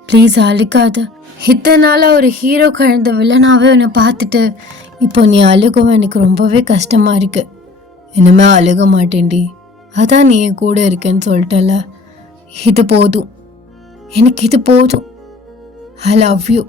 ப்ளீஸ் அழுகாத. இத்தனை நாளாக ஒரு ஹீரோ கழந்த வில்லனாகவே உன்னை பார்த்துட்டு இப்போ நீ அழுகவும் எனக்கு ரொம்பவே கஷ்டமாக இருக்கு. இனிமே அழுக மாட்டேன்டி, அதான் நீ என் கூட இருக்கேன்னு சொல்லிட்டல. இது போதும், எனக்கு இது போதும். I love you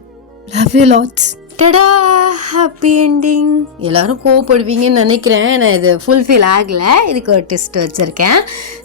lots. டடா, ஹாப்பி என்டிங். எல்லாரும் கோவப்படுவீங்கன்னு நினைக்கிறேன். நான் இது ஃபுல்ஃபில் ஆகலை, இதுக்கு ஒரு டெஸ்ட் வச்சுருக்கேன்.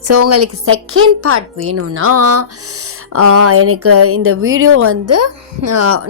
ஸோ உங்களுக்கு செகண்ட் பார்ட் வேணும்னா எனக்கு இந்த வீடியோ வந்து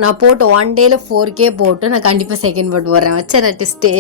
நான் போட்ட 1 டேயில் 4K போட்டு நான் கண்டிப்பாக செகண்ட் பார்ட் போடுறேன். வச்சேன் நான் டெஸ்ட்டே.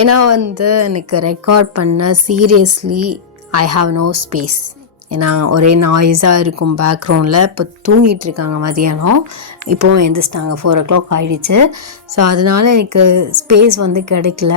ஏன்னா வந்து எனக்கு ரெக்கார்ட் பண்ண seriously I have no space. ஏன்னா ஒரே நாய்ஸாக இருக்கும் பேக்ரவுண்டில். இப்போ தூங்கிட்டு இருக்காங்க மதியானம், இப்போவும் எழுந்திரிச்சிட்டாங்க, 4 o'clock ஆகிடுச்சு. ஸோ அதனால் எனக்கு ஸ்பேஸ் வந்து கிடைக்கல.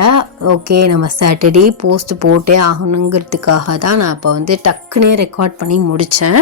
ஓகே, நம்ம சாட்டர்டே போஸ்ட் போட்டே ஆகணுங்கிறதுக்காக தான் நான் இப்போ வந்து டக்குனே ரெக்கார்ட் பண்ணி முடித்தேன்.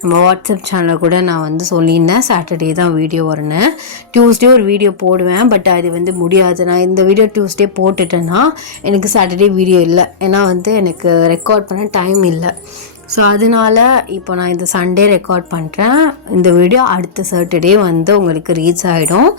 நம்ம வாட்ஸ்அப் சேனலில் கூட நான் வந்து சொல்லியிருந்தேன் சாட்டர்டே தான் வீடியோ வரணும். டியூஸ்டே ஒரு வீடியோ போடுவேன், பட் அது வந்து முடியாது. நான் இந்த வீடியோ டியூஸ்டே போட்டுட்டேன்னா எனக்கு சாட்டர்டே வீடியோ இல்லை. ஏன்னா வந்து எனக்கு ரெக்கார்ட் பண்ண டைம் இல்லை. ஸோ அதனால் இப்போ நான் இந்த சண்டே ரெக்கார்ட் பண்ணுறேன். இந்த வீடியோ அடுத்த சாட்டர்டே வந்து உங்களுக்கு ரீச் ஆகிடும்.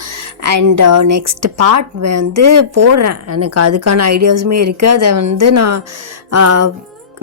அண்ட் நெக்ஸ்ட் பார்ட் வந்து போடுறேன். எனக்கு அதுக்கான ஐடியாஸுமே இருக்குது. அதை வந்து நான்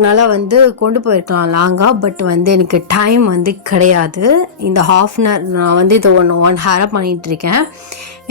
நல்லா வந்து கொண்டு போயிருக்கலாம் லாங்காக, பட் வந்து எனக்கு டைம் வந்து கிடையாது. இந்த ½ hour நான் வந்து இதை 1 hour பண்ணிகிட்ருக்கேன்.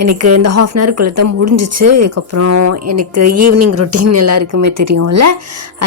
எனக்கு இந்த ½ hour தான் முடிஞ்சிச்சு. இதுக்கப்புறம் எனக்கு ஈவினிங் ரொட்டீன் எல்லாருக்குமே தெரியும்ல,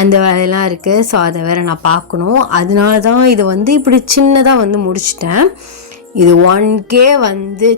அந்த வேலையெல்லாம் இருக்குது. ஸோ அதை வேறு நான் பார்க்கணும். அதனால தான் இது வந்து இப்படி சின்னதாக வந்து முடிச்சிட்டேன். இது 1K வந்து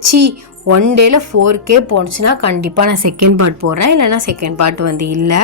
1 டேயில் 4K போணுச்சுன்னா கண்டிப்பாக நான் செகண்ட் பார்ட் போடுறேன். இல்லைனா செகண்ட் பார்ட் வந்து இல்லை.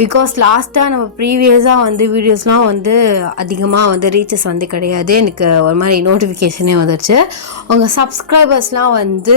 பிகாஸ் லாஸ்ட்டாக நம்ம ப்ரீவியஸாக வந்து வீடியோஸ்லாம் வந்து அதிகமாக வந்து ரீச்சஸ் வந்து கிடையாது. எனக்கு ஒரு மாதிரி நோட்டிஃபிகேஷனே வந்துடுச்சு. உங்கள் சப்ஸ்கிரைபர்ஸ்லாம் வந்து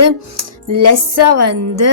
லெஸ்ஸாக வந்து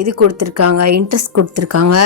இது கொடுத்துருக்காங்க, இன்ட்ரெஸ்ட் கொடுத்துருக்காங்க.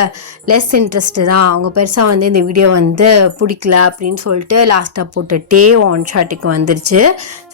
லெஸ் இன்ட்ரெஸ்ட்டு தான், அவங்க பெருசாக வந்து இந்த வீடியோ வந்து பிடிக்கல அப்படின்னு சொல்லிட்டு லாஸ்ட்டாக போட்டுகிட்டே ஒன் ஷாட்டுக்கு வந்துருச்சு.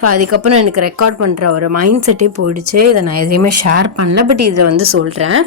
ஸோ அதுக்கப்புறம் எனக்கு ரெக்கார்ட் பண்ணுற ஒரு மைண்ட் செட்டே போயிடுச்சு. இதை நான் எதையுமே ஷேர் பண்ணல, பட் இதில் வந்து சொல்கிறேன்.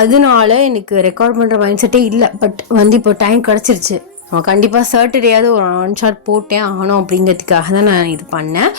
அதனால எனக்கு ரெக்கார்ட் பண்ணுற மைண்ட் செட்டே இல்லை. பட் வந்து இப்போ டைம் கிடச்சிருச்சு. நான் கண்டிப்பாக சர்ட்டடேயாவது ஒரு ஒன் ஷாட் போட்டே ஆகணும் அப்படிங்கிறதுக்காக தான் நான் இது பண்ணேன்.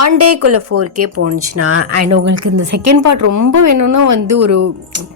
1 டேக்குள்ளே 4K போணுச்சுன்னா, அண்ட் உங்களுக்கு இந்த செகண்ட் பார்ட் ரொம்ப வேணும்னா வந்து ஒரு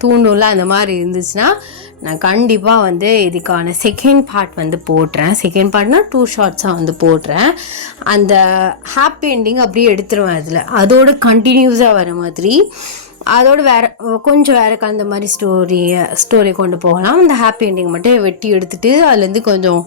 தூண்டுல அந்த மாதிரி இருந்துச்சுன்னா நான் கண்டிப்பாக வந்து இதுக்கான செகண்ட் பார்ட் வந்து போடுறேன். செகண்ட் பார்ட்னா 2 ஷார்ட்ஸாக வந்து போடுறேன். அந்த ஹாப்பி எண்டிங் அப்படியே எடுத்துருவேன். அதோட கண்டினியூஸாக வர மாதிரி, அதோடு கொஞ்சம் வேறு கலந்த மாதிரி ஸ்டோரி கொண்டு போகலாம். அந்த ஹாப்பி எண்டிங் மட்டும் வெட்டி எடுத்துகிட்டு அதுலேருந்து கொஞ்சம்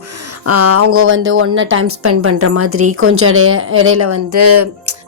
அவங்க வந்து ஒன்றா டைம் ஸ்பெண்ட் பண்ணுற மாதிரி, கொஞ்சம் இடையில வந்து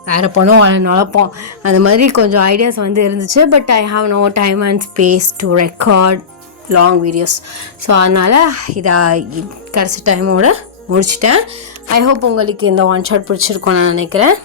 வேறு பணம் நுழைப்போம், அந்த மாதிரி கொஞ்சம் ஐடியாஸ் வந்து இருந்துச்சு. But I have no time and space to record long videos. So அதனால் இதை கடைசி டைமோட முடிச்சிட்டேன். ஐ ஹோப் உங்களுக்கு இந்த ஒன் ஷாட் பிடிச்சிருக்கோம் நான் நினைக்கிறேன்.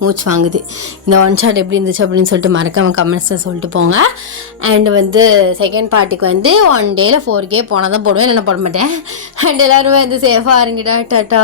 மூச்சு வாங்குது. இந்த ஒன் ஷாட் எப்படி இருந்துச்சு அப்படின்னு சொல்லிட்டு மறக்காமல் கமெண்ட்ஸில் சொல்லிட்டு போங்க. அண்ட் வந்து செகண்ட் பார்ட்டுக்கு வந்து 1 டேயில் 4K போனால் தான் போடுவேன், இல்லைன்னா போட மாட்டேன். அண்ட் எல்லோருமே வந்து சேஃபாக இருங்கிட்டா டட்டா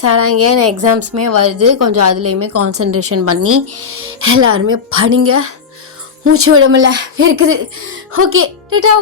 சாராங்க. எக்ஸாம்ஸுமே வருது, கொஞ்சம் அதுலேயுமே கான்சன்ட்ரேஷன் பண்ணி எல்லாருமே படிங்க. மூச்சு விட முடியல, இருக்குது. ஓகே, டட்டா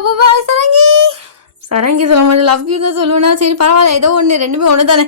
சரங்கி சொல்ல மாட்டேன், லவ் யூ தான் சொல்லுவேன்னா. சரி பரவாயில்ல, ஏதோ ஒன்று, ரெண்டுமே ஒன்று தானே.